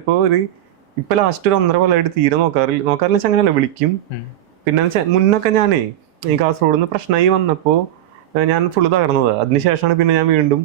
ഇപ്പൊ ലാസ്റ്റ് ഒരു 1.5 കൊല്ലമായിട്ട് തീരെ നോക്കാറില്ല വെച്ചാൽ അങ്ങനെയല്ല, വിളിക്കും. പിന്നെ മുന്നൊക്കെ ഞാനേ ഈ കാസർഗോഡ് നിന്ന് പ്രശ്നമായി വന്നപ്പോൾ ഞാൻ ഫുള്ള് തകർന്നത്. അതിനുശേഷമാണ് പിന്നെ ഞാൻ വീണ്ടും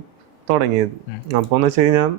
തുടങ്ങിയത്. അപ്പോൾ എന്ന് വെച്ച് കഴിഞ്ഞാൽ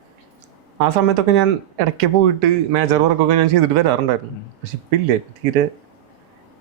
ആ സമയത്തൊക്കെ ഞാൻ ഇടയ്ക്ക് പോയിട്ട് മേജർ വർക്കൊക്കെ ഞാൻ ചെയ്തിട്ട് വരാറുണ്ടായിരുന്നു. പക്ഷെ ഇപ്പം ഇല്ല, തീരെ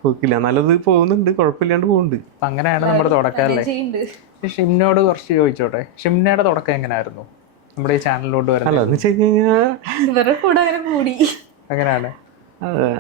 പോക്കില്ല, നല്ലത് പോകുന്നുണ്ട്, കുഴപ്പമില്ലാണ്ട് പോകുന്നുണ്ട്. അപ്പൊ അങ്ങനെയാണ് നമ്മുടെ തുടക്കം അല്ലേ? ചെയ്യുന്നുണ്ട്. ഷിംനോട് കുറച്ച് ചോദിച്ചോട്ടെ, ഷിംനയുടെ തുടക്കം എങ്ങനെയായിരുന്നു നമ്മുടെ ഈ ചാനലിലോട്ട് അല്ല വരുന്നത്? എന്ന് വെച്ച് കഴിഞ്ഞാൽ ഇവരുടെ കൂടെ അങ്ങനെ കൂടി. അങ്ങനെയാണ്.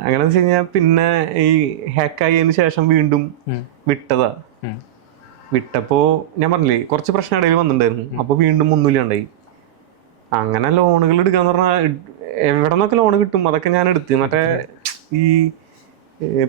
അങ്ങനെ വെച്ച് കഴിഞ്ഞാൽ പിന്നെ ഈ ഹാക്കായതിനു ശേഷം വീണ്ടും വിട്ടതാ. വിട്ടപ്പോ ഞാൻ പറഞ്ഞില്ലേ കുറച്ച് പ്രശ്നം ഇടയിൽ വന്നിട്ടുണ്ടായിരുന്നു. അപ്പൊ വീണ്ടും ഒന്നുമില്ലാണ്ടായി. അങ്ങനെ ലോണുകൾ എടുക്കാന്ന് പറഞ്ഞാൽ എവിടെ നിന്നൊക്കെ ലോൺ കിട്ടും അതൊക്കെ ഞാൻ എടുത്ത്. മറ്റേ ഈ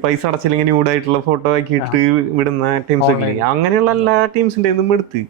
പൈസ അടച്ചില്ലെങ്കിൽ ന്യൂഡായിട്ടുള്ള ഫോട്ടോ ആക്കിയിട്ട് വിടുന്ന ടീംസ് ഒക്കെ ഇല്ലേ, അങ്ങനെയുള്ള എല്ലാ ടീംസിന്റെ നിന്നും എടുത്ത്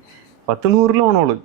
100 ലോണോള്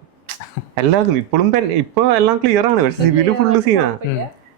എല്ലാതും. ഇപ്പോഴും ഇപ്പൊ എല്ലാം ക്ലിയർ ആണ്, പക്ഷെ സിവില് ഫുള്ള് സീനാണ്.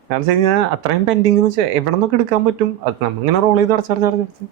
കാരണം വെച്ച് കഴിഞ്ഞാൽ അത്രയും പെൻഡിങ് എന്ന് വെച്ചാൽ എവിടെ നിന്നൊക്കെ എടുക്കാൻ പറ്റും, അത് നമ്മളിങ്ങനെ റോൾ ചെയ്ത് അടച്ചടച്ച്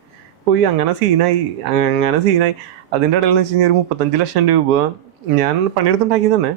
പോയി. അങ്ങനെ സീനായി. അതിൻ്റെ ഇടയിൽ എന്ന് വെച്ച് കഴിഞ്ഞാൽ ഒരു 35 ലക്ഷം രൂപ ഞാൻ പണിയെടുത്തുണ്ടാക്കിയത് തന്നെ,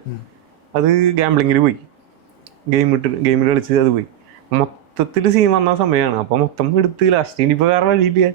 അത് ഗാംബ്ലിങ്ങിൽ പോയി. ഗെയിമിൽ കളിച്ച് അത് പോയി. മൊത്തത്തിൽ സീൻ വന്ന സമയമാണ്. അപ്പോൾ മൊത്തം എടുത്ത് ലാസ്റ്റ് ഇനിയിപ്പോൾ വേറെ വഴിയില്ല,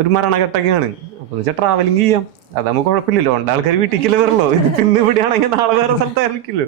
ഒരു മരണഘട്ടൊക്കെയാണ്. അപ്പോൾ എന്ന് വെച്ചാൽ ട്രാവലിംഗ് ചെയ്യാം, അതാകുമ്പോൾ കുഴപ്പമില്ലല്ലോ. ആൾക്കാർ വീട്ടിലേക്കല്ലേ വരല്ലോ. ഇത് പിന്നെ ഇവിടെയാണെങ്കിൽ നാളെ വേറെ സ്ഥലത്തായിരിക്കില്ലോ.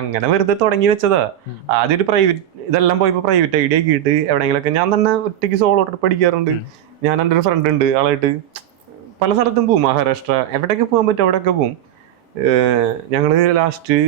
അങ്ങനെ വെറുതെ തുടങ്ങി വെച്ചതാ. ആദ്യം ഒരു പ്രൈവറ്റ് ഇതെല്ലാം പോയപ്പോൾ പ്രൈവറ്റ് ഐഡിയ ആക്കിയിട്ട് എവിടെയെങ്കിലൊക്കെ ഞാൻ തന്നെ ഒറ്റയ്ക്ക് സോളോ ട്രിപ്പ് അടിക്കാറുണ്ട്. ഞാൻ എൻ്റെ ഒരു ഫ്രണ്ട് ഉണ്ട്, ആളായിട്ട് പല സ്ഥലത്തും പോവും. മഹാരാഷ്ട്ര എവിടെയൊക്കെ പോകാൻ പറ്റും അവിടെയൊക്കെ പോവും. ഞങ്ങൾ ലാസ്റ്റ്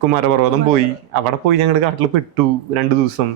കുമാരപർവ്വതം പോയി. അവിടെ പോയി ഞങ്ങൾ കാട്ടിൽ പെട്ടു 2 ദിവസം,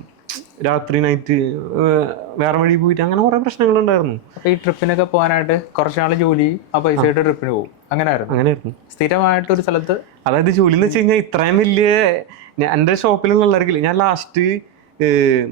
രാത്രി നൈറ്റ് വേറെ വഴി പോയിട്ട് അങ്ങനെ കുറെ പ്രശ്നങ്ങളുണ്ടായിരുന്നു. അപ്പൊ ഈ ട്രിപ്പിനൊക്കെ പോകാനായിട്ട് കുറച്ചാൾ ജോലി, ആ പൈസയായിട്ട് ട്രിപ്പിന് പോകും. അങ്ങനെയായിരുന്നു സ്ഥിരമായിട്ടൊരു സ്ഥലത്ത്. അതായത് ജോലി എന്ന് വെച്ച് കഴിഞ്ഞാൽ ഇത്രയും വലിയ എൻ്റെ ഷോപ്പിലുള്ള ഞാൻ ലാസ്റ്റ്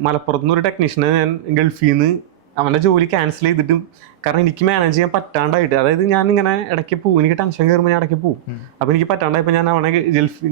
മലപ്പുറത്തുനിന്ന് ഒരു ടെക്നീഷ്യനെ ഞാൻ ഗൾഫിൽ നിന്ന് അവൻ്റെ ജോലി ക്യാൻസൽ ചെയ്തിട്ട്, കാരണം എനിക്ക് മാനേജ് ചെയ്യാൻ പറ്റാണ്ടായിട്ട്, അതായത് ഞാൻ ഇങ്ങനെ ഇടയ്ക്ക് പോകും, എനിക്ക് ടെൻഷൻ കയറുമ്പോൾ ഞാൻ ഇടയ്ക്ക് പോകും. അപ്പോൾ എനിക്ക് പറ്റാണ്ടായപ്പോൾ ഞാൻ അവനെ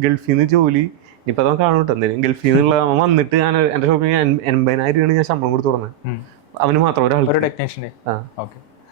ഗൾഫിൽ നിന്ന് ജോലി ഇനിയിപ്പോൾ അതൊക്കെ കാണും കേട്ടോ എന്തായാലും. ഗൾഫിൽ നിന്നുള്ള അവൻ വന്നിട്ട് ഞാൻ എൻ്റെ ഷോപ്പിൽ 80,000 രൂപയാണ് ഞാൻ ശമ്പളം കൊടുത്ത് തുടങ്ങുന്നത്. അവന് മാത്രം ഒരു ടെക്നീഷ്യനെ.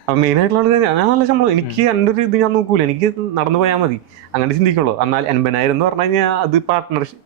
അപ്പം മെയിനായിട്ടുള്ള ഞാൻ നല്ല ശമ്പളം, എനിക്ക് എൻ്റെ ഒരു ഇത് ഞാൻ നോക്കൂല, എനിക്ക് നടന്നു പോയാൽ മതി അങ്ങനെ ചിന്തിക്കുള്ളൂ. എന്നാൽ 80,000 എന്ന് പറഞ്ഞു കഴിഞ്ഞാൽ അത് പാർട്ട്ണർഷിപ്പ്,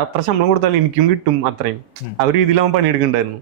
അത്ര ശമ്പളം കൊടുത്താൽ എനിക്കും കിട്ടും അത്രയും. ആ ഒരു രീതിയിൽ അവൻ പണിയെടുക്കുന്നുണ്ടായിരുന്നു.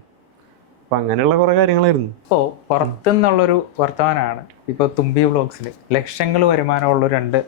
അപ്പൊ അങ്ങനെയുള്ള കുറെ കാര്യങ്ങളായിരുന്നു. ഇപ്പോൾ പുറത്തുനിന്നുള്ളൊരു വർത്തമാനമാണ് ഇപ്പോൾ തുമ്പി വ്ളോഗ്സിൽ ലക്ഷങ്ങൾ വരുമാനമുള്ള 2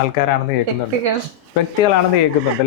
ആൾക്കാരാണെന്ന് കേൾക്കുന്നുണ്ട്, വ്യക്തികളാണെന്ന് കേൾക്കുന്നുണ്ട്.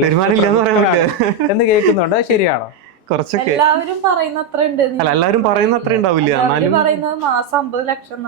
എന്ന് കേൾക്കുന്നുണ്ട്, ശരിയാണോ? കുറച്ചൊക്കെ എല്ലാവരും പറയുന്ന അത്ര ഉണ്ട്. അല്ല, എല്ലാവരും പറയുന്ന അത്ര ഉണ്ടാവില്ല, എന്നാലും പറയുന്നത് മാസം 50 ലക്ഷം.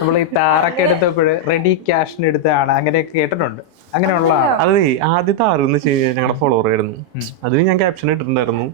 നമ്മൾ ഈ താറൊക്കെ എടുത്തപ്പോഴ് റെഡി ക്യാഷിന് എടുത്താണ് അങ്ങനെയൊക്കെ കേട്ടിട്ടുണ്ട്. അങ്ങനെയുള്ള അതെ, ആദ്യത്തെ ആറെന്ന് വെച്ച് കഴിഞ്ഞാൽ ഞങ്ങളുടെ ഫോളോവർ ആയിരുന്നു. അതിന് ഞാൻ ക്യാപ്ഷൻ ഇട്ടിട്ടുണ്ടായിരുന്നു,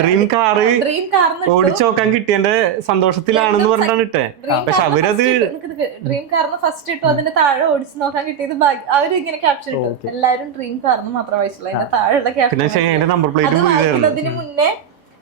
ഡ്രീം കാറ് ഓടിച്ചു നോക്കാൻ കിട്ടിയതിന്റെ സന്തോഷത്തിലാണെന്ന് പറഞ്ഞിട്ടാണ് ഇട്ടേ. പക്ഷെ അവരത് ഡ്രീം കാർന്ന് ഫസ്റ്റ് ഇട്ടു, അതിന്റെ താഴെ ഓടിച്ചു നോക്കാൻ കിട്ടിയത് അവര് ഇങ്ങനെ ക്യാപ്ഷൻ ഇട്ടു. എല്ലാരും ഡ്രീം കാർന്ന് മാത്രം വായിച്ചുള്ളൂ, അതിന്റെ താഴെയുള്ള പിന്നെ നമ്പർ പ്ലേറ്റ് ക്യാപ്ഷൻ മുന്നേ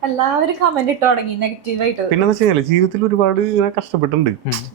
എല്ലാവരും കമന്റ് ഇട്ട് തുടങ്ങി നെഗറ്റീവായിട്ട്. പിന്നെ വെച്ചാൽ ജീവിതത്തിൽ ഒരുപാട് കഷ്ടപ്പെട്ടിട്ടുണ്ട്.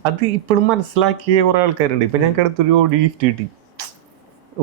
അത് ഇപ്പോഴും മനസ്സിലാക്കിയ കുറെ ആൾക്കാരുണ്ട്. ഇപ്പൊ ഞങ്ങൾക്ക് അടുത്തൊരു ഓടി ഗിഫ്റ്റ് കിട്ടി,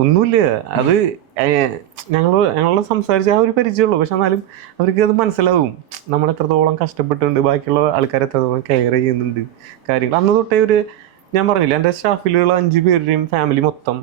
ഒന്നുമില്ല. അത് ഞങ്ങളോട് സംസാരിച്ച ആ ഒരു പരിചയമുള്ളൂ. പക്ഷെ എന്നാലും അവർക്ക് അത് മനസ്സിലാവും നമ്മൾ എത്രത്തോളം കഷ്ടപ്പെട്ടിട്ടുണ്ട്, ബാക്കിയുള്ള ആൾക്കാർ എത്രത്തോളം കെയർ ചെയ്യുന്നുണ്ട് കാര്യങ്ങൾ. അന്ന് തൊട്ടേ ഞാൻ പറഞ്ഞില്ല, എൻ്റെ സ്റ്റാഫിലുള്ള 5 പേരുടെയും ഫാമിലി മൊത്തം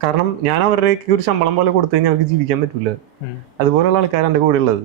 കാരണം ഞാൻ അവരുടെയൊക്കെ ഒരു ശമ്പളം പോലെ കൊടുത്തു കഴിഞ്ഞാൽ അവർക്ക് ജീവിക്കാൻ പറ്റില്ല. അതുപോലെയുള്ള ആൾക്കാർ എൻ്റെ കൂടെ ഉള്ളത്,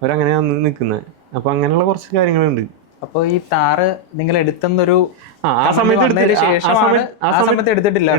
അവരങ്ങനെയാണ് നിൽക്കുന്നത്. അപ്പൊ അങ്ങനെയുള്ള കുറച്ച് കാര്യങ്ങളുണ്ട്. അപ്പോൾ ഈ താറ് നിങ്ങൾ എടുത്തെന്നൊരു ആ സമയത്ത് എടുത്തിട്ടില്ല.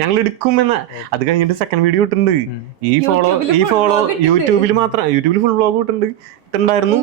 ഞങ്ങൾ എടുക്കുമെന്ന് അത് കഴിഞ്ഞിട്ട് സെക്കൻഡ് വീഡിയോ ഇട്ടിട്ടുണ്ട്. ഈ ഫോളോ യൂട്യൂബിൽ ഫുൾ വ്ളോഗ് ഇട്ടുണ്ടായിരുന്നു.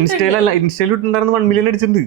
ഇൻസ്റ്റയിൽ ഇട്ടുണ്ടായിരുന്നു. 1 മില്യൺ അടിച്ചിട്ടുണ്ട്.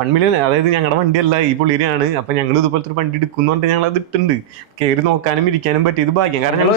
1 മില്യൺ. അതായത് ഞങ്ങളുടെ വണ്ടിയല്ല, ഈ പുള്ളിയാണ്. അപ്പൊ ഞങ്ങൾ ഇതുപോലത്തെ ഒരു വണ്ടി എടുക്കുന്നു പറഞ്ഞിട്ട് ഞങ്ങൾ അത് ഇട്ടുണ്ട്. കയറി നോക്കാനും ഇരിക്കാനും പറ്റിയത് ഭാഗ്യം. കാരണം ഞങ്ങൾ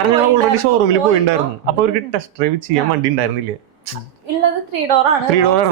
ഞങ്ങൾ ഓൾറെഡി ഷോറൂമിൽ പോയിണ്ടായിരുന്നു. അപ്പൊ അവർക്ക് ടെസ്റ്റ് ഡ്രൈവ് ചെയ്യാൻ വണ്ടി ഉണ്ടായിരുന്നില്ല. 3 ഡോർ ആണ്.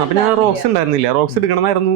അപ്പൊ ഞാൻ റോക്സ് ഉണ്ടായിരുന്നില്ല. റോക്സ് എടുക്കണമെന്നായിരുന്നു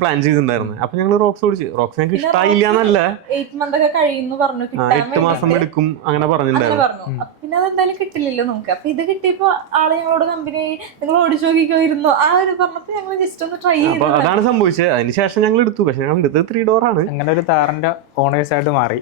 പ്ലാൻ ചെയ്തിട്ടുണ്ടായിരുന്നു. അപ്പൊ ഞങ്ങൾ റോക്സ് ഓടിച്ചു. റോക്സ് ഞങ്ങൾക്ക് ഇഷ്ടമായില്ല എന്നല്ല, 8 മാസം എടുക്കും അങ്ങനെ പറഞ്ഞിട്ടുണ്ടായിരുന്നു. പിന്നെ അതെന്തായാലും കിട്ടില്ലല്ലോ നമുക്ക്. അപ്പൊ ഇത് കിട്ടിയപ്പോ ആള് ഞങ്ങളോട് കമ്പനി നിങ്ങൾ ഓടിച്ചു നോക്കിക്കോയിരുന്നു ആ ഒരു പറഞ്ഞപ്പോ ഞങ്ങൾ ജസ്റ്റ് ഒന്ന് ട്രൈ ചെയ്തു. അതാണ് സംഭവിച്ചത്. അതിനുശേഷം ഞങ്ങൾ എടുത്തു. പക്ഷെ ഞങ്ങൾ എടുത്തത് 3 ഡോർ ആണ്. അങ്ങനെ ഒരു താറിന്റെ ഓണേഴ്സ് ആയിട്ട് മാറി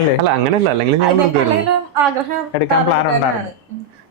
അല്ലേ? അല്ല, അങ്ങനെയല്ല. അല്ലെങ്കിൽ ഞങ്ങൾ ആഗ്രഹം എടുക്കാൻ പ്ലാൻ ഉണ്ടായിരുന്നു.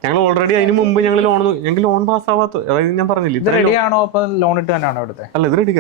ഞങ്ങൾ ഓൾറെഡി അതിന് മുമ്പ് ഞങ്ങൾക്ക് ലോൺ പാസ്സാവാത്ത, അതായത് ഞാൻ പറഞ്ഞില്ല, ഇത് റെഡി ആണോ? അപ്പൊ ലോൺ ഇട്ട് തന്നെയാണോ എടുത്തത്? അല്ല, ഇത് റെഡി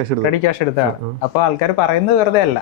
ക്യാഷ് എടുത്താണ്. അപ്പൊ ആൾക്കാർ പറയുന്നത് വെറുതെ അല്ല.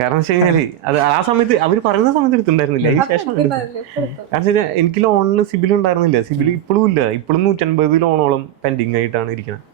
കാരണം വെച്ച് കഴിഞ്ഞാല് അത് ആ സമയത്ത് അവർ പറയുന്ന സമയത്ത് എടുത്തിട്ടുണ്ടായിരുന്നില്ല. ഈ ശേഷം കാരണം വെച്ചാൽ എനിക്ക് ലോണിന് സിബിൽ ഉണ്ടായിരുന്നില്ല. സിബിൽ ഇപ്പോഴും ഇല്ല. ഇപ്പോഴും 150 ലോണോളം പെൻഡിങ് ആയിട്ടാണ് ഇരിക്കുന്നത്.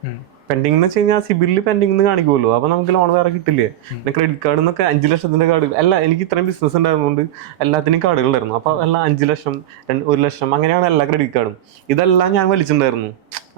പെൻഡിങ് എന്ന് വെച്ച് കഴിഞ്ഞാൽ സിബിലിൽ പെൻഡിങ് എന്ന് കാണിക്കുമല്ലോ, അപ്പോൾ നമുക്ക് ലോൺ വേറെ കിട്ടില്ലേ. പിന്നെ ക്രെഡിറ്റ് കാർഡ് എന്നൊക്കെ 5 ലക്ഷത്തിൻ്റെ കാർഡ് അല്ല, എനിക്ക് ഇത്രയും ബിസിനസ് ഉണ്ടായിരുന്നുകൊണ്ട് എല്ലാത്തിനും കാർഡുകളായിരുന്നു. അപ്പോൾ എല്ലാം 5 ലക്ഷം 1 ലക്ഷം അങ്ങനെയാണ് എല്ലാ ക്രെഡിറ്റ് കാർഡും. ഇതെല്ലാം ഞാൻ വലിച്ചിട്ടുണ്ടായിരുന്നു.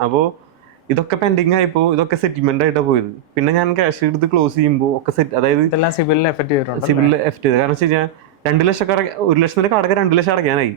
അപ്പോൾ ഇതൊക്കെ പെൻഡിങ് ആയപ്പോൾ ഇതൊക്കെ സെറ്റിൽമെന്റ് ആയിട്ടാണ് പോയത്. പിന്നെ ഞാൻ ക്യാഷ് എടുത്ത് ക്ലോസ് ചെയ്യുമ്പോൾ ഒക്കെ സെറ്റ്, അതായത് ഇതെല്ലാം സിബിലിൽ എഫക്ട് ചെയ്തിട്ടുണ്ട്. സിബിലിൽ എഫക്ട് ചെയ്തത് കാരണം വെച്ച് കഴിഞ്ഞാൽ 2 ലക്ഷം 1 ലക്ഷത്തിന്റെ കാർഡൊക്കെ 2 ലക്ഷം അടയ്ക്കാനായി.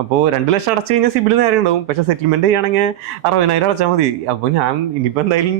അപ്പോൾ 2 ലക്ഷം അടച്ചു കഴിഞ്ഞാൽ സിബിൽ നേരെ ഉണ്ടാവും. പക്ഷെ സെറ്റിൽമെന്റ് ചെയ്യുകയാണെങ്കിൽ 60,000 അടച്ചാൽ മതി. അപ്പോൾ ഞാൻ ഇനിയിപ്പോൾ എന്തായാലും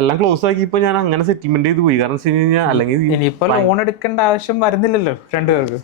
എല്ലാം ക്ലോസ് ആക്കിയപ്പോൾ ഞാൻ അങ്ങനെ സെറ്റിൽമെന്റ് ചെയ്ത് പോയി. കാരണം വെച്ച് കഴിഞ്ഞാൽ അല്ലെങ്കിൽ ഇനിയിപ്പോ ലോൺ എടുക്കേണ്ട ആവശ്യം വരുന്നില്ലല്ലോ രണ്ടുപേർക്ക്.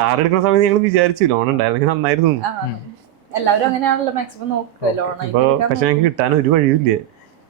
താരെടുക്കുന്ന സമയത്ത് ഞങ്ങൾ വിചാരിച്ചു ലോൺ ഉണ്ടായിരുന്നെങ്കിൽ നന്നായിരുന്നു. എല്ലാവരും അങ്ങനെയാണല്ലോ മാക്സിമം നോക്കുക ലോൺ. പക്ഷെ ഞങ്ങൾക്ക് കിട്ടാൻ ഒരു വഴിയില്ല.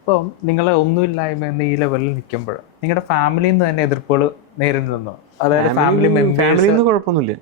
ഇപ്പോൾ നിങ്ങൾ ഒന്നുമില്ലായ്മ എന്ന ഈ ലെവലിൽ നിൽക്കുമ്പോൾ നിങ്ങളുടെ ഫാമിലിയിൽ നിന്ന് തന്നെ എതിർപ്പുകൾ നേരിടുന്നോ? അതായത് ഫാമിലിന്ന് കുഴപ്പമൊന്നുമില്ല.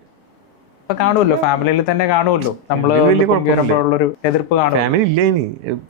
ഇപ്പൊ കാണുമല്ലോ, ഫാമിലിയിൽ തന്നെ കാണുമല്ലോ നമ്മളൊരു എതിർപ്പ് കാണും. ഫാമിലി ഇല്ല, ഇനി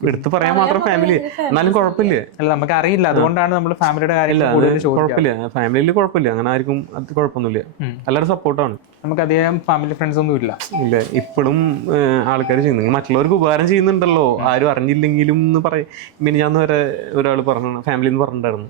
എടുത്ത് പറയാൻ മാത്രം ഫാമിലി, എന്നാലും കുഴപ്പമില്ല. അല്ല, നമുക്ക് അറിയില്ല, അതുകൊണ്ടാണ് നമ്മൾ ഫാമിലിയുടെ കാര്യം കുഴപ്പമില്ല. ഫാമിലിയിൽ കുഴപ്പമില്ല, അങ്ങനെ ആർക്കും അത് കുഴപ്പമൊന്നുമില്ല. എല്ലാവരും സപ്പോർട്ടാണ്. നമുക്ക് അധികം ഫാമിലി ഫ്രണ്ട്സ് ഒന്നും ഇല്ല. ഇല്ല, ഇപ്പോഴും ആൾക്കാർ ചെയ്യുന്നു, മറ്റുള്ളവർക്ക് ഉപകാരം ചെയ്യുന്നുണ്ടല്ലോ, ആരും അറിഞ്ഞില്ലെങ്കിലും എന്ന് പറയും. പിന്നെ ഞാൻ വരെ ഒരാൾ പറഞ്ഞു, ഫാമിലി എന്ന് പറഞ്ഞിട്ടുണ്ടായിരുന്നു,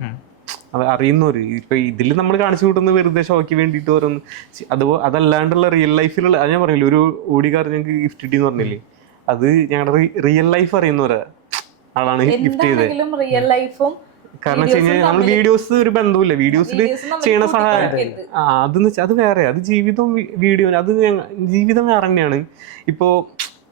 അത് അറിയുന്നവര്. ഇപ്പൊ ഇതിൽ നമ്മൾ കാണിച്ചു കൂട്ടുന്ന വെറുതെ ഷോയ്ക്ക് വേണ്ടിയിട്ട് ഓരോന്ന്, അതല്ലാണ്ടുള്ള റിയൽ ലൈഫിലുള്ള, അത് ഞാൻ പറഞ്ഞില്ലേ, ഒരു ഓടിക്കാർ ഞങ്ങൾക്ക് ഗിഫ്റ്റ് കിട്ടി എന്ന് പറഞ്ഞില്ലേ, അത് ഞങ്ങളുടെ റിയൽ ലൈഫ് അറിയുന്നവരാ ആളാണ് ഗിഫ്റ്റ് ചെയ്തത്. കാരണം വെച്ച് കഴിഞ്ഞാൽ നമ്മൾ വീഡിയോസ് ഒരു ബന്ധമില്ല, വീഡിയോസിൽ ചെയ്യണ സഹായം അതെന്ന് വെച്ചാൽ അത് വേറെ, അത് ജീവിതം വീഡിയോ, അത് ജീവിതം വേറെ തന്നെയാണ്. ഇപ്പോ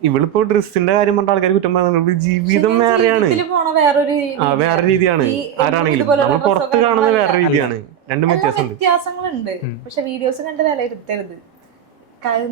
ഇവളിപ്പോ ഡ്രസ്സിന്റെ കാര്യം പറഞ്ഞ ആൾക്കാർ കുറ്റം പറയുന്നത് ജീവിതം വേറെയാണ്, വേറെ രീതിയാണ്. ആരാണെങ്കിലും നമ്മൾ പുറത്ത് കാണുന്നത് വേറെ രീതിയാണ്. രണ്ടും വ്യത്യാസങ്ങളുണ്ട്. പക്ഷെ വീഡിയോസ് കണ്ട് വിലയിരുത്തരുത്.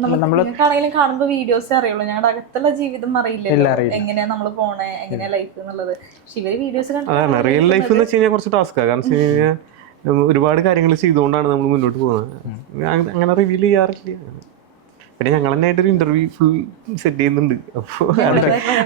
നമുക്കാണെങ്കിലും കാണുമ്പോ വീഡിയോസ് അറിയുള്ളൂ, ഞങ്ങളുടെ അകത്തുള്ള ജീവിതം അറിയില്ല, എങ്ങനെയാ നമ്മള് പോണേ, എങ്ങനെയാ ലൈഫ് എന്നുള്ളത്. പക്ഷെ ഇവര് വീഡിയോസ് അതാണ് റിയൽ ലൈഫ് എന്ന് വെച്ച് കഴിഞ്ഞാൽ കുറച്ച് ടാസ്ക്കാണ്. കാരണം വെച്ച് കഴിഞ്ഞാൽ ഒരുപാട് കാര്യങ്ങൾ ചെയ്തുകൊണ്ടാണ് നമ്മൾ മുന്നോട്ട് പോകുന്നത്. അങ്ങനെ റിവീൽ ചെയ്യാറില്ല. പിന്നെ ഞങ്ങൾ തന്നെ ആയിട്ടൊരു ഇന്റർവ്യൂ ഫുൾ സെറ്റ് ചെയ്യുന്നുണ്ട്. അപ്പൊ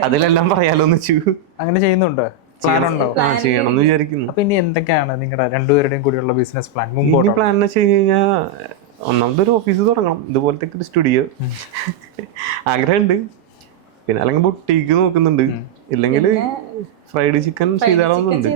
അതിലെല്ലാം പറയാലോന്ന് വെച്ചു. അങ്ങനെ ചെയ്യുന്നുണ്ട്, പ്ലാൻ ഉണ്ടോ? ചെയ്യണം എന്ന് വിചാരിക്കുന്നു. അപ്പൊ ഇനി എന്തൊക്കെയാണ് നിങ്ങളുടെ രണ്ടുപേരുടെയും കൂടിയുള്ള ബിസിനസ് പ്ലാൻ? പ്ലാൻ എന്ന് വെച്ച് കഴിഞ്ഞാൽ ഒന്നാമതൊരു ഓഫീസ് തുടങ്ങണം, ഇതുപോലത്തെ ഒരു സ്റ്റുഡിയോ ആഗ്രഹമുണ്ട്. പിന്നെ അല്ലെങ്കിൽ ബുട്ടീക്ക് നോക്കുന്നുണ്ട്, ഇല്ലെങ്കിൽ ഫ്രൈഡ് ചിക്കൻ ചെയ്താലോന്നുണ്ട്.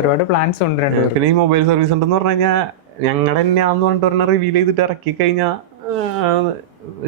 ഒരുപാട് പ്ലാൻസ് ഉണ്ട്. പിന്നെ ഈ മൊബൈൽ സർവീസ് ഉണ്ടെന്ന് പറഞ്ഞു കഴിഞ്ഞാൽ ഞങ്ങളുടെ തന്നെയാന്ന് പറഞ്ഞിട്ട് പറഞ്ഞാൽ റിവീൽ ചെയ്തിട്ട് ഇറക്കി കഴിഞ്ഞാൽ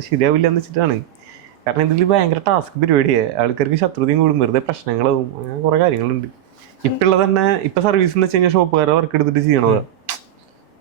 ശരിയാവില്ല എന്ന് വെച്ചിട്ടാണ്. കാരണം ഇതിൽ ഭയങ്കര ടാസ്ക് പരിപാടിയാണ്, ആൾക്കാർക്ക് ശത്രുതയും കൂടും, വെറുതെ പ്രശ്നങ്ങളും, അങ്ങനെ കുറെ കാര്യങ്ങളുണ്ട്. ഇപ്പൊ തന്നെ ഇപ്പൊ സർവീസ് എന്ന് വെച്ച് കഴിഞ്ഞാൽ ഷോപ്പുകാരെ വർക്ക് എടുത്തിട്ട് ചെയ്യണത്.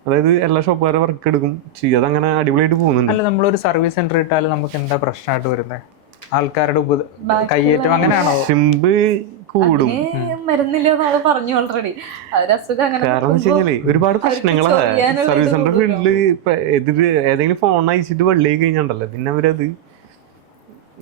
അതായത് എല്ലാ ഷോപ്പുകാരെ വർക്ക് എടുക്കും ചെയ്യും, അതങ്ങനെ അടിപൊളിയായിട്ട് പോകുന്നുണ്ട്. അല്ല, നമ്മളൊരു സർവീസ് സെന്റർ ഇട്ടാലും നമുക്ക് എന്താ പ്രശ്നമായിട്ട് വരുന്നത്? ആൾക്കാരുടെ കയ്യേറ്റം അങ്ങനെയാണോ? സിമ്പ് കൂടും. മരുന്നില്ലെന്ന് പറഞ്ഞു ഓൾറെഡി. കാരണം വെച്ച് കഴിഞ്ഞാല് ഒരുപാട് പ്രശ്നങ്ങളാണ് സർവീസ് സെന്റർ ഫീൽഡില്. ഇപ്പൊ ഏതെങ്കിലും ഫോൺ അയച്ചിട്ട് വെള്ളി കഴിഞ്ഞാണ്ടല്ലോ, പിന്നെ അവരത്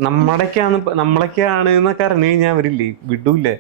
നമ്മളൊക്കെയാണ് എന്നൊക്കെ അറിഞ്ഞു കഴിഞ്ഞാൽ അവരില്ലേ വിടൂല്ലേ.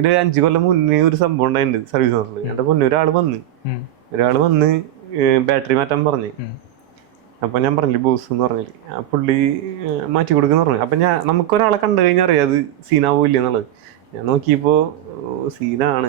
ഒരു 5 കൊല്ലം മുന്നേ ഒരു സംഭവം ഉണ്ടായിട്ടുണ്ട് സർവീസ് സെന്ററിൽ. എന്റെ പൊന്നെ, ഒരാള് വന്ന് ബാറ്ററി മാറ്റാൻ പറഞ്ഞു. അപ്പൊ ഞാൻ പറഞ്ഞില്ലേ ബോസ് എന്ന് പറഞ്ഞില്ലേ, ആ പുള്ളി മാറ്റി കൊടുക്കുന്ന പറഞ്ഞു. അപ്പൊ നമുക്കൊരാളെ കണ്ടു കഴിഞ്ഞാൽ അറിയാം അത് സീനാവൂല്ല എന്നുള്ളത്. ഞാൻ നോക്കിയപ്പോ സീനാണ്,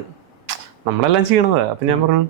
നമ്മളെല്ലാം ചെയ്യണതാ. അപ്പൊ ഞാൻ പറഞ്ഞു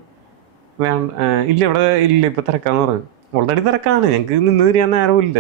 ഇല്ല ഇവിടെ ഇല്ല, ഇപ്പൊ തിരക്കാന്ന് പറഞ്ഞു. ഓൾറെഡി തിരക്കാണ്, ഞങ്ങക്ക് നിന്ന് തിരിയാൻ നേരവും ഇല്ല.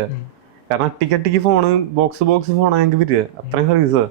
കാരണം അട്ടിക്കട്ടിക്ക് ഫോണ് ബോക്സ് ഫോണാണ് ഞങ്ങൾക്ക് വരിക, അത്രയും സർവീസാ.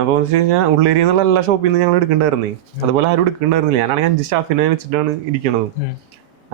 അപ്പോൾ എന്ന് വെച്ച് കഴിഞ്ഞാൽ ഉള്ളേരിയ എന്നുള്ള എല്ലാ ഷോപ്പിൽ നിന്ന് ഞങ്ങൾ എടുക്കണ്ടായിരുന്നേ. അതുപോലെ ആരും എടുക്കണ്ടായിരുന്നില്ല. ഞാനാണെങ്കിൽ 5 സ്റ്റാഫിനെ വെച്ചിട്ടാണ് ഇരിക്കണത്.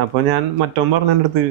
അപ്പോൾ ഞാൻ മറ്റവൻ പറഞ്ഞ എൻ്റെ അടുത്ത്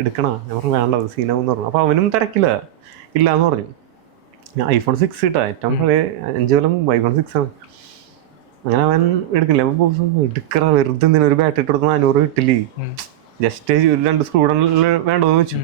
എടുക്കണ, ഞാൻ പറഞ്ഞു വേണ്ടത് സീനാവെന്ന് പറഞ്ഞു. അപ്പോൾ അവനും തിരക്കില്ല എന്ന് പറഞ്ഞു. ഞാൻ iPhone 6 ഇട്ടാ, ഏറ്റവും പഴയ 5 കൊല്ലം മുമ്പ് iPhone 6 ആണ്. അങ്ങനെ അവൻ എടുക്കില്ല. അപ്പോൾ എടുക്കറ വെറുതെ എന്തിനാ ഒരു ബാറ്ററി ഇട്ട് 400 കിട്ടില്ലേ, ജസ്റ്റ് ഒരു 2 സ്ക്രൂ വേണ്ടോന്ന് വെച്ചു.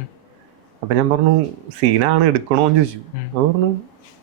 അപ്പം ഞാൻ പറഞ്ഞു സീനാണ്, എടുക്കണോന്ന് ചോദിച്ചു. അത് പറഞ്ഞു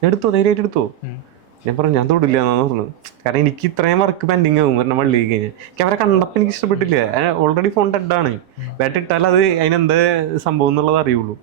എടുത്തോ, ധൈര്യമായിട്ട് എടുത്തോ. ഞാൻ പറഞ്ഞു ഞാൻ തൊടില്ല എന്നാന്ന് പറഞ്ഞു. കാരണം എനിക്ക് ഇത്രയും വർക്ക് പെൻഡിങ് ആകും പറഞ്ഞാൽ വള്ളി കഴിഞ്ഞാൽ. എനിക്ക് അവരെ കണ്ടപ്പോൾ എനിക്ക് ഇഷ്ടപ്പെട്ടില്ല. ഓൾറെഡി ഫോൺ ഡെഡാണ്, ബാറ്ററി ഇട്ടാൽ അത് അതിനെന്താ സംഭവം എന്നുള്ളത് അറിയുള്ളൂ.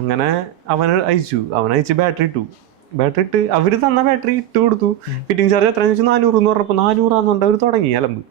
അങ്ങനെ അവൻ അയച്ച് ബാറ്ററി ഇട്ട് അവർ തന്ന ബാറ്ററി ഇട്ട് കൊടുത്തു. ഫിറ്റിംഗ് ചാർജ് എത്രയാണെന്ന് വെച്ചാൽ 400 എന്ന് പറഞ്ഞപ്പോൾ 400 അവർ തുടങ്ങി അലമ്പ്.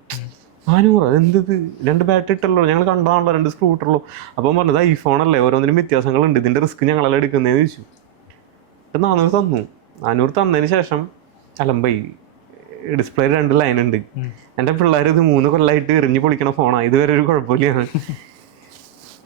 400 എന്തത്, 2 ബാറ്ററി ഇട്ടല്ലോ, ഞങ്ങൾ കണ്ടതാണല്ലോ, 2 സ്ക്രൂ ഇട്ടല്ലോ. അപ്പം പറഞ്ഞത് ഐഫോൺ അല്ലേ, ഓരോന്നിനും വ്യത്യാസങ്ങളുണ്ട്, ഇതിന്റെ റിസ്ക് ഞങ്ങളെല്ലാം എടുക്കുന്നതെന്ന് ചോദിച്ചു. 400 തന്നു. 400 തന്നതിന് ശേഷം അലമ്പായി. ഡിസ്പ്ലേ 2 ലൈൻ ഉണ്ട്. എൻ്റെ പിള്ളേർ ഇത് 3 കൊല്ലമായിട്ട് എറിഞ്ഞു പൊളിക്കണ ഫോണാണ്, ഇതുവരെ ഒരു കുഴപ്പമില്ലാണ്.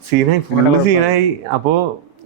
സീനായി, ഫുള്ള് സീനായി. അപ്പോൾ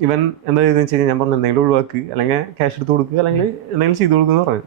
ഇവൻ എന്താ ചെയ്തെന്ന് വെച്ച് കഴിഞ്ഞാൽ ഞാൻ പറഞ്ഞു എന്തെങ്കിലും ഒഴിവാക്ക്, അല്ലെങ്കിൽ ക്യാഷ് എടുത്ത് കൊടുക്കുക, അല്ലെങ്കിൽ എന്തെങ്കിലും ചെയ്ത് കൊടുക്കുക എന്ന് പറഞ്ഞു.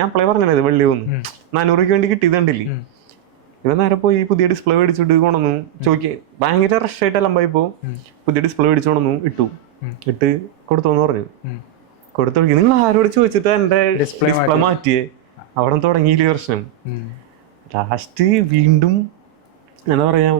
ഞാൻ പ്ലേ പറഞ്ഞത് വെള്ളി വന്നു 400 രൂപയ്ക്ക് വേണ്ടി കിട്ടിയതുണ്ടില്ലേ. ഇവൻ നേരെ പോയി പുതിയ ഡിസ്പ്ലേ മേടിച്ചിട്ട് കൊണ്ടു ചോദിക്കുക, ഭയങ്കര റഷ് ആയിട്ട് അലമ്പായിപ്പോ പുതിയ ഡിസ്പ്ലേ മേടിച്ചു കൊണ്ടു ഇട്ട് കൊടുത്തോന്ന് പറഞ്ഞു. കൊടുത്തു നിങ്ങൾ ആരോട് ചോദിച്ചിട്ട് എന്റെ ഡിസ്പ്ലേ മാറ്റിയേ, അവിടെ തുടങ്ങിയില്ലേ പ്രശ്നം. ലാസ്റ്റ് വീണ്ടും എന്താ പറയാ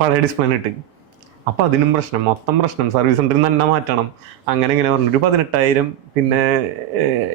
പഴയ ഡിസ്പ്ലേ ഇട്ട്, അപ്പൊ അതിനും പ്രശ്നം, മൊത്തം പ്രശ്നം. സർവീസ് സെന്ററിൽ നിന്ന് തന്നെ മാറ്റണം, അങ്ങനെ ഇങ്ങനെ പറഞ്ഞിട്ട് 18,000 പിന്നെ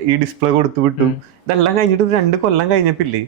ഈ ഡിസ്പ്ലേ കൊടുത്തു വിട്ടു. ഇതെല്ലാം കഴിഞ്ഞിട്ട് 2 കൊല്ലം കഴിഞ്ഞപ്പില്ലേ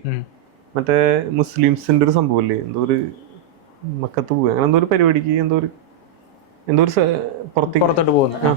മറ്റേ മുസ്ലിംസിന്റെ ഒരു സംഭവല്ലേ, എന്തോ ഒരു മക്കത്ത് പോവുക, അങ്ങനെ എന്തോ ഒരു പരിപാടിക്ക് എന്തോ ഒരു പുറത്തോട്ട് പോകുന്നത്.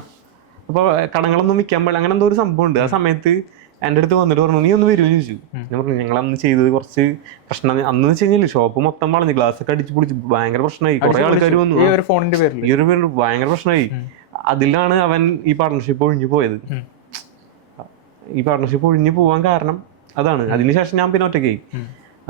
അപ്പൊ കടങ്ങളൊന്നും വിൽക്കാൻ പാടില്ല, അങ്ങനെ എന്തോ ഒരു സംഭവം ഉണ്ട്. ആ സമയത്ത് എൻ്റെ അടുത്ത് വന്നിട്ട് പറഞ്ഞു നീ ഒന്ന് വരുമോ ചോദിച്ചു. ഞാൻ പറഞ്ഞു ഞങ്ങൾ അന്ന് ചെയ്തത് കുറച്ച് പ്രശ്നം. അന്ന് വെച്ച് കഴിഞ്ഞാൽ ഷോപ്പ് മൊത്തം വളഞ്ഞു, ഗ്ലാസ് ഒക്കെ അടിച്ച് പൊളിച്ച് ഭയങ്കര പ്രശ്നമായി. കുറെ ആൾക്കാർ വന്നു, ഈ ഒരു പേരിൽ ഭയങ്കര പ്രശ്നമായി. അതിലാണ് അവൻ ഈ പാർട്ണർഷിപ്പ് ഒഴിഞ്ഞു പോയത്. ഈ പാർട്ണർഷിപ്പ് ഒഴിഞ്ഞു പോവാൻ കാരണം അതാണ്. അതിനുശേഷം ഞാൻ പിന്നെ ഒറ്റയ്ക്കായി.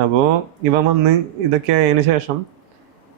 അപ്പോ ഇവൻ വന്ന് ഇതൊക്കെ ആയതിനു ശേഷം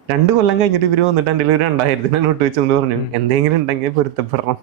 2 കൊല്ലം കഴിഞ്ഞിട്ട് ഇവര് വന്നിട്ട് എൻ്റെ ഒരു 2000 നോട്ട് വെച്ചെന്ന് പറഞ്ഞു, എന്തെങ്കിലും ഉണ്ടെങ്കിൽ പൊരുത്തപ്പെടണം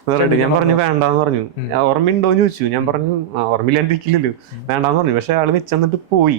എന്ന് പറഞ്ഞിട്ട്. ഞാൻ പറഞ്ഞു വേണ്ടാന്ന് പറഞ്ഞു. ഓർമ്മയുണ്ടോന്ന് ചോദിച്ചു. ഞാൻ പറഞ്ഞു ഓർമ്മയില്ലാണ്ടിരിക്കില്ലല്ലോ, വേണ്ടാന്ന് പറഞ്ഞു. പക്ഷെ ആള് വെച്ചെന്നിട്ട് പോയി.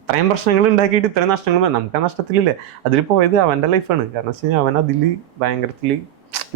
ഇത്രയും പ്രശ്നങ്ങൾ ഉണ്ടാക്കിയിട്ട് ഇത്രയും നഷ്ടങ്ങൾ നമുക്ക് ആ നഷ്ടത്തിലില്ല. അതിൽ പോയത് അവന്റെ ലൈഫാണ്. കാരണം വെച്ച് കഴിഞ്ഞാൽ അവൻ അതിൽ ഭയങ്കരത്തില്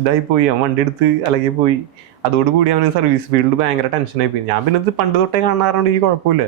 ഇതായി പോയി. അവൻ വണ്ടി എടുത്ത് അലകി പോയി. അതോടുകൂടി അവന് സർവീസ് ഫീൽഡ് ഭയങ്കര ടെൻഷനായി പോയി. ഞാൻ പിന്നെ ഇത് പണ്ട് തൊട്ടേ കാണാറുണ്ട്, ഈ കുഴപ്പമില്ല.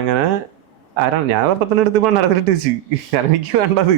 അങ്ങനെ ഞാൻ വെപ്പത്തിൻ്റെ അടുത്ത് പണ്ടാരത്തിട്ട് വെച്ച്, കാരണം എനിക്ക് വേണ്ടത്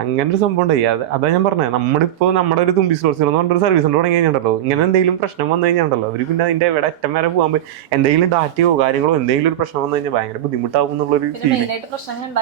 അങ്ങനെ ഒരു സംഭവം ഉണ്ടായി. അതാ ഞാൻ പറഞ്ഞത്, നമ്മളിപ്പോ നമ്മുടെ ഒരു തുമ്പി സ്റ്റോർസ് എന്ന് പറഞ്ഞൊരു സർവീസ് സെന്റർ തുടങ്ങി കഴിഞ്ഞിട്ടുണ്ടല്ലോ, ഇങ്ങനെ എന്തെങ്കിലും പ്രശ്നം വന്നു കഴിഞ്ഞാണ്ടല്ലോ അവര് പിന്നെ അതിന്റെ എവിടെ അറ്റം വരെ പോകാൻ പറ്റും. എന്തെങ്കിലും ഡാറ്റയോ കാര്യങ്ങളോ എന്തെങ്കിലും ഒരു പ്രശ്നം വന്നു കഴിഞ്ഞാൽ ഭയങ്കര ബുദ്ധിമുട്ടാവും എന്നുള്ളൊരു ഫീലിംഗ്.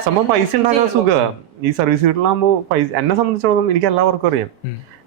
സംഭവം പൈസ ഉണ്ടാക്കാൻ സുഖമാണ് ഈ സർവീസ് വീട്ടിലാകുമ്പോൾ. എന്നെ സംബന്ധിച്ചിടത്തോളം എനിക്ക് എല്ലാവർക്കും അറിയാം.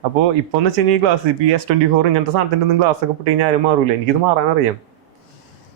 അപ്പോൾ ഇപ്പൊ എന്ന് വെച്ച് കഴിഞ്ഞാൽ ഈ ഗ്ലാസ് ഇപ്പൊ ഈ S24 ഇങ്ങനത്തെ സാധനത്തിന്റെ ഒന്നും ഗ്ലാസ് ഒക്കെ പൊട്ടി കഴിഞ്ഞാൽ ആരും മാറൂല. എനിക്കിത് മാറാൻ അറിയാം.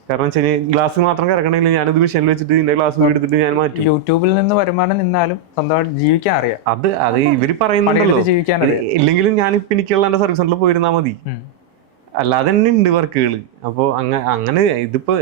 കാരണം വെച്ച് കഴിഞ്ഞാൽ ഗ്ലാസ് മാത്രം കിടക്കണമെങ്കിൽ ഞാനത് മെഷീനിൽ വെച്ചിട്ട് ഇതിന്റെ ഗ്ലാസ് എടുത്തിട്ട് ഞാൻ മാറ്റും. യൂട്യൂബിൽ നിന്ന് വരുമാനം നിന്നാലും സ്വന്തമായിട്ട് ജീവിക്കാൻ അറിയാം. അത് ഇവര് പറയുന്നുണ്ടല്ലോ, ഇല്ലെങ്കിലും ഞാനിപ്പോ എനിക്കുള്ള എന്റെ സർവീസ് സെന്ററിൽ പോയിരുന്നാ മതി. അല്ലാതെ തന്നെ ഉണ്ട് വർക്കുകൾ. അപ്പോൾ അങ്ങനെ ഇതിപ്പോ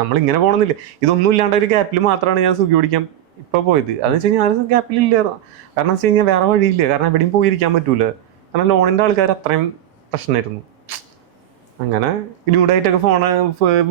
നമ്മൾ ഇങ്ങനെ പോകണമെന്നില്ല. ഇതൊന്നും ഇല്ലാണ്ട് ഒരു ഗ്യാപ്പിൽ മാത്രമാണ് ഞാൻ സുഖി ഓടിക്കാൻ ഇപ്പൊ പോയത്. അതെന്ന് വെച്ച് കഴിഞ്ഞാൽ ആ ഗ്യാപ്പിലില്ല. കാരണം വെച്ച് കഴിഞ്ഞാൽ വേറെ വഴിയില്ല. കാരണം എവിടെയും പോയിരിക്കാൻ പറ്റൂല. കാരണം ലോണിന്റെ ആൾക്കാർ അത്രയും പ്രശ്നമായിരുന്നു. അങ്ങനെ ന്യൂഡായിട്ടൊക്കെ ഫോണ്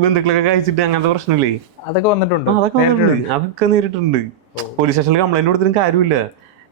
ബന്ധുക്കളൊക്കെ കഴിച്ചിട്ട് അങ്ങനത്തെ പ്രശ്നമില്ലേ, അതൊക്കെ വന്നിട്ടുണ്ട്. അതൊക്കെ നേരിട്ടുണ്ട്. പോലീസ് സ്റ്റേഷനിൽ കംപ്ലൈന്റ് കൊടുത്തിട്ടും കാര്യമില്ല.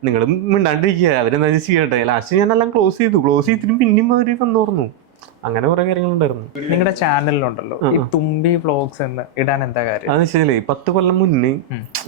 നിങ്ങൾ മിണ്ടാണ്ടിരിക്കുക, അവരെന്താ ചെയ്യട്ടെ. ലാസ്റ്റ് ഞാൻ എല്ലാം ക്ലോസ് ചെയ്തിട്ടും പിന്നെയും അവര് വന്നോർന്നു. അങ്ങനെ കുറെ കാര്യങ്ങളുണ്ടായിരുന്നു. നിങ്ങളുടെ ചാനലിലുണ്ടല്ലോ ഈ തുമ്പി വ്ലോഗ്സ് എന്ന് ഇടാൻ എന്താ കാര്യം? അതെന്ന് വെച്ചാലേ 10 കൊല്ലം മുന്നേ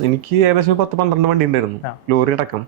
എനിക്ക് ഏകദേശം 10-12 വണ്ടി ഉണ്ടായിരുന്നു, ലോറി അടക്കം.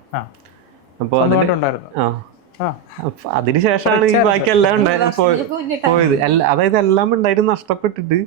അപ്പൊ അതിനുശേഷമാണ് ഈ ബാക്കി എല്ലാം പോയത്. അതായത് എല്ലാം ഉണ്ടായിട്ട് നഷ്ടപ്പെട്ടിട്ട്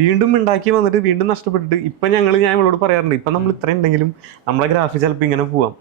വീണ്ടും ഉണ്ടാക്കി വന്നിട്ട് വീണ്ടും നഷ്ടപ്പെട്ടിട്ട് ഇപ്പൊ ഞാൻ ഇവളോട് പറയാറുണ്ട്, ഇപ്പൊ നമ്മൾ ഇത്ര ഉണ്ടെങ്കിലും നമ്മളെ ഗ്രാഫിക് ചിലപ്പോ ഇങ്ങനെ പോവാം.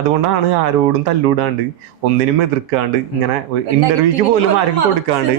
അതുകൊണ്ടാണ് ആരോടും തല്ലൂടാണ്ട് ഒന്നിനും എതിർക്കാണ്ട് ഇങ്ങനെ ഇന്റർവ്യൂക്ക് പോലും ആർക്കും കൊടുക്കാണ്ട്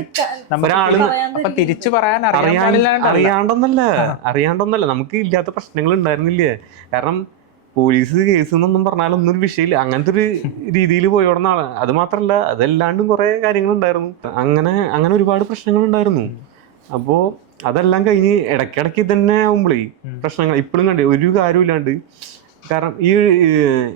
ഒരാള് തിരിച്ചു പറയാൻ അറിയാണ്ടൊന്നല്ല നമുക്ക് ഇല്ലാത്ത പ്രശ്നങ്ങൾ ഉണ്ടായിരുന്നില്ലേ. കാരണം പോലീസ് കേസ് എന്നൊന്നും പറഞ്ഞാൽ ഒന്നും ഒരു വിഷയമില്ല. അങ്ങനത്തെ ഒരു രീതിയിൽ പോയോടുന്നാണ്. അത് മാത്രല്ല അതെല്ലാണ്ടും കുറെ കാര്യങ്ങളുണ്ടായിരുന്നു. അങ്ങനെ ഒരുപാട് പ്രശ്നങ്ങൾ ഉണ്ടായിരുന്നു. അപ്പോ അതെല്ലാം കഴിഞ്ഞ് ഇടയ്ക്കിടയ്ക്ക് തന്നെ ആവുമ്പോഴേ പ്രശ്നങ്ങൾ ഇപ്പോഴും കണ്ടേ ഒരു കാര്യമില്ലാണ്ട്. കാരണം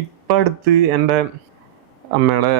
ഇപ്പം അടുത്ത് എൻ്റെ അമ്മയുടെ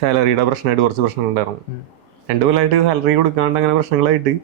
സാലറിയുടെ പ്രശ്നമായിട്ട് കുറച്ച് പ്രശ്നങ്ങളുണ്ടായിരുന്നു. 2 കൊല്ലമായിട്ട് സാലറി കൊടുക്കാണ്ട് അങ്ങനെ പ്രശ്നങ്ങളായിട്ട്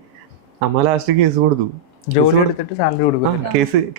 അമ്മ ലാസ്റ്റ് കേസ് കൊടുത്തു. ജോലി എടുത്തിട്ട് സാലറി കൊടുക്കും.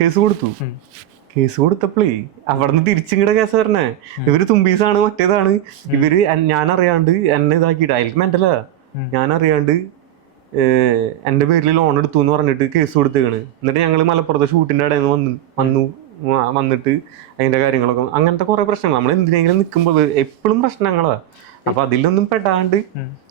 കേസ് കൊടുത്തു. കേസ് കൊടുത്തപ്പോഴേ അവിടെ നിന്ന് തിരിച്ചിങ്ങടെ കേസ് പറഞ്ഞേ ഇവര് തുമ്പീസാണ് മറ്റേതാണ് ഇവര് ഞാനറിയാണ്ട് എന്നെ ഇതാക്കിയിട്ട് അയൽക്ക് മെന്റല ഞാനറിയാണ്ട് എൻ്റെ പേരിൽ ലോൺ എടുത്തു എന്ന് പറഞ്ഞിട്ട് കേസ് കൊടുത്തേക്കാണ്. എന്നിട്ട് ഞങ്ങൾ മലപ്പുറത്തെ ഷൂട്ടിൻ്റെ ഇടയിൽ നിന്ന് വന്നിട്ട് അതിന്റെ കാര്യങ്ങളൊക്കെ അങ്ങനത്തെ കുറെ പ്രശ്നങ്ങൾ നമ്മൾ എന്തിനെങ്കിലും നിൽക്കുമ്പോൾ എപ്പോഴും പ്രശ്നങ്ങളാ. അപ്പൊ അതിലൊന്നും പെടാണ്ട്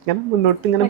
ഇങ്ങനെ മുന്നോട്ട് ഇങ്ങനെ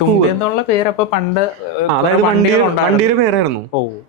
പണ്ട് അതായത് വണ്ടിയുടെ പേരായിരുന്നു.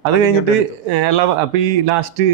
അത് കഴിഞ്ഞിട്ട് അപ്പൊ ഈ ലാസ്റ്റ്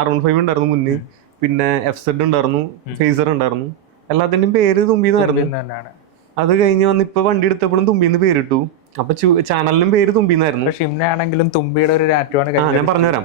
R15 ഉണ്ടായിരുന്നു മുന്നേ, പിന്നെ FZ ഉണ്ടായിരുന്നു, ഫേസർ ഉണ്ടായിരുന്നു. എല്ലാത്തിന്റെയും പേര് തുമ്പിന്നായിരുന്നു. അത് കഴിഞ്ഞ് വന്ന് ഇപ്പൊ വണ്ടി എടുത്തപ്പോഴും തുമ്പിന്ന് പേരിട്ടു. അപ്പൊ ചാനലിനും പേര് തുമ്പിന്നായിരുന്നു. ഷിംനയാണെങ്കിലും തുമ്പിയുടെ ഒരു ടാറ്റുവാണ്. ഞാൻ പറഞ്ഞുതരാം.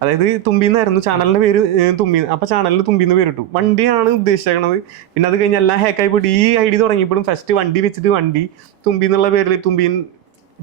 അതായത് തുമ്പിന്നായിരുന്നു ചാനലിന്റെ പേര് തുമ്പി. അപ്പൊ ചാനലിന് തുമ്പിന്ന് പേരിട്ടു. വണ്ടിയാണ് ഉദ്ദേശിച്ചത്. പിന്നെ അത് കഴിഞ്ഞ് എല്ലാം ഹാക്കായി പോയിട്ട് ഈ ID തുടങ്ങിയപ്പോഴും ഫസ്റ്റ് വണ്ടി വെച്ചിട്ട് വണ്ടി തുമ്പി എന്നുള്ള പേരിൽ തുമ്പി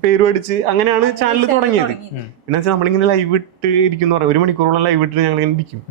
പേര് അടിച്ച് അങ്ങനെയാണ് ചാനൽ തുടങ്ങിയത്. പിന്നെ വെച്ചാൽ നമ്മളിങ്ങനെ ലൈവ് ഇട്ട് ഇരിക്കുന്ന പറയാം. 1 മണിക്കൂറോളം ലൈവ് ഇട്ട് ഞങ്ങൾ ഇങ്ങനെ ഇരിക്കും.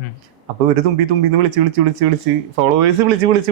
അപ്പോൾ ഒരു തുമ്പിന്ന് വിളിച്ച് ഫോളോവേഴ്സ്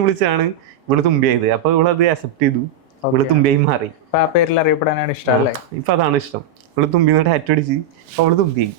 വിളിച്ചാണ് ഇവള് തുമ്പിയായത്. അപ്പോൾ ഇവളത് അക്സെപ്റ്റ് ചെയ്തു, ഇവള് തുമ്പിയായി മാറി. അപ്പൊ ആ പേരിൽ അറിയപ്പെടാനാണ് ഇഷ്ടം അല്ലേ? ഇപ്പൊ അതാണ് ഇഷ്ടം. ഇവള് തുമ്പിന്ന് ടാറ്റു അടിച്ച് അവള് തുമ്പിയായി.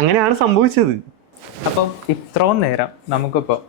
അങ്ങനെയാണ് സംഭവിച്ചത്. അപ്പം ഇത്രയും നേരം നമുക്കിപ്പോൾ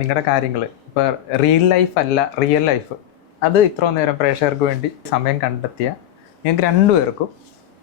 നിങ്ങളുടെ കാര്യങ്ങൾ ഇപ്പോൾ റിയൽ ലൈഫ് അല്ല റിയൽ ലൈഫ്, അത് ഇത്രയും നേരം പ്രേക്ഷകർക്ക് വേണ്ടി സമയം കണ്ടെത്തിയ ഞങ്ങൾക്ക് രണ്ടുപേർക്കും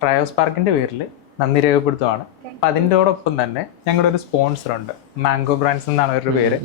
ട്രയോസ്പാർക്കിൻ്റെ പേരിൽ നന്ദി രേഖപ്പെടുത്തുവാണ്. അപ്പം അതിൻ്റെയോടൊപ്പം തന്നെ ഞങ്ങളുടെ ഒരു സ്പോൺസറുണ്ട്, മാംഗോ ബ്രാൻഡ്സ് എന്നാണ് അവരുടെ പേര്.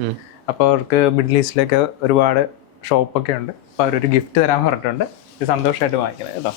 അപ്പോൾ അവർക്ക് മിഡിൽ ഈസ്റ്റിലൊക്കെ ഒരുപാട് ഷോപ്പൊക്കെ ഉണ്ട്. അപ്പോൾ അവരൊരു ഗിഫ്റ്റ് തരാൻ പറഞ്ഞിട്ടുണ്ട്. ഇത് സന്തോഷമായിട്ട് വാങ്ങിക്കുന്നത് കേട്ടോ.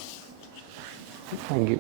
Thank you.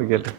ഓക്കെ.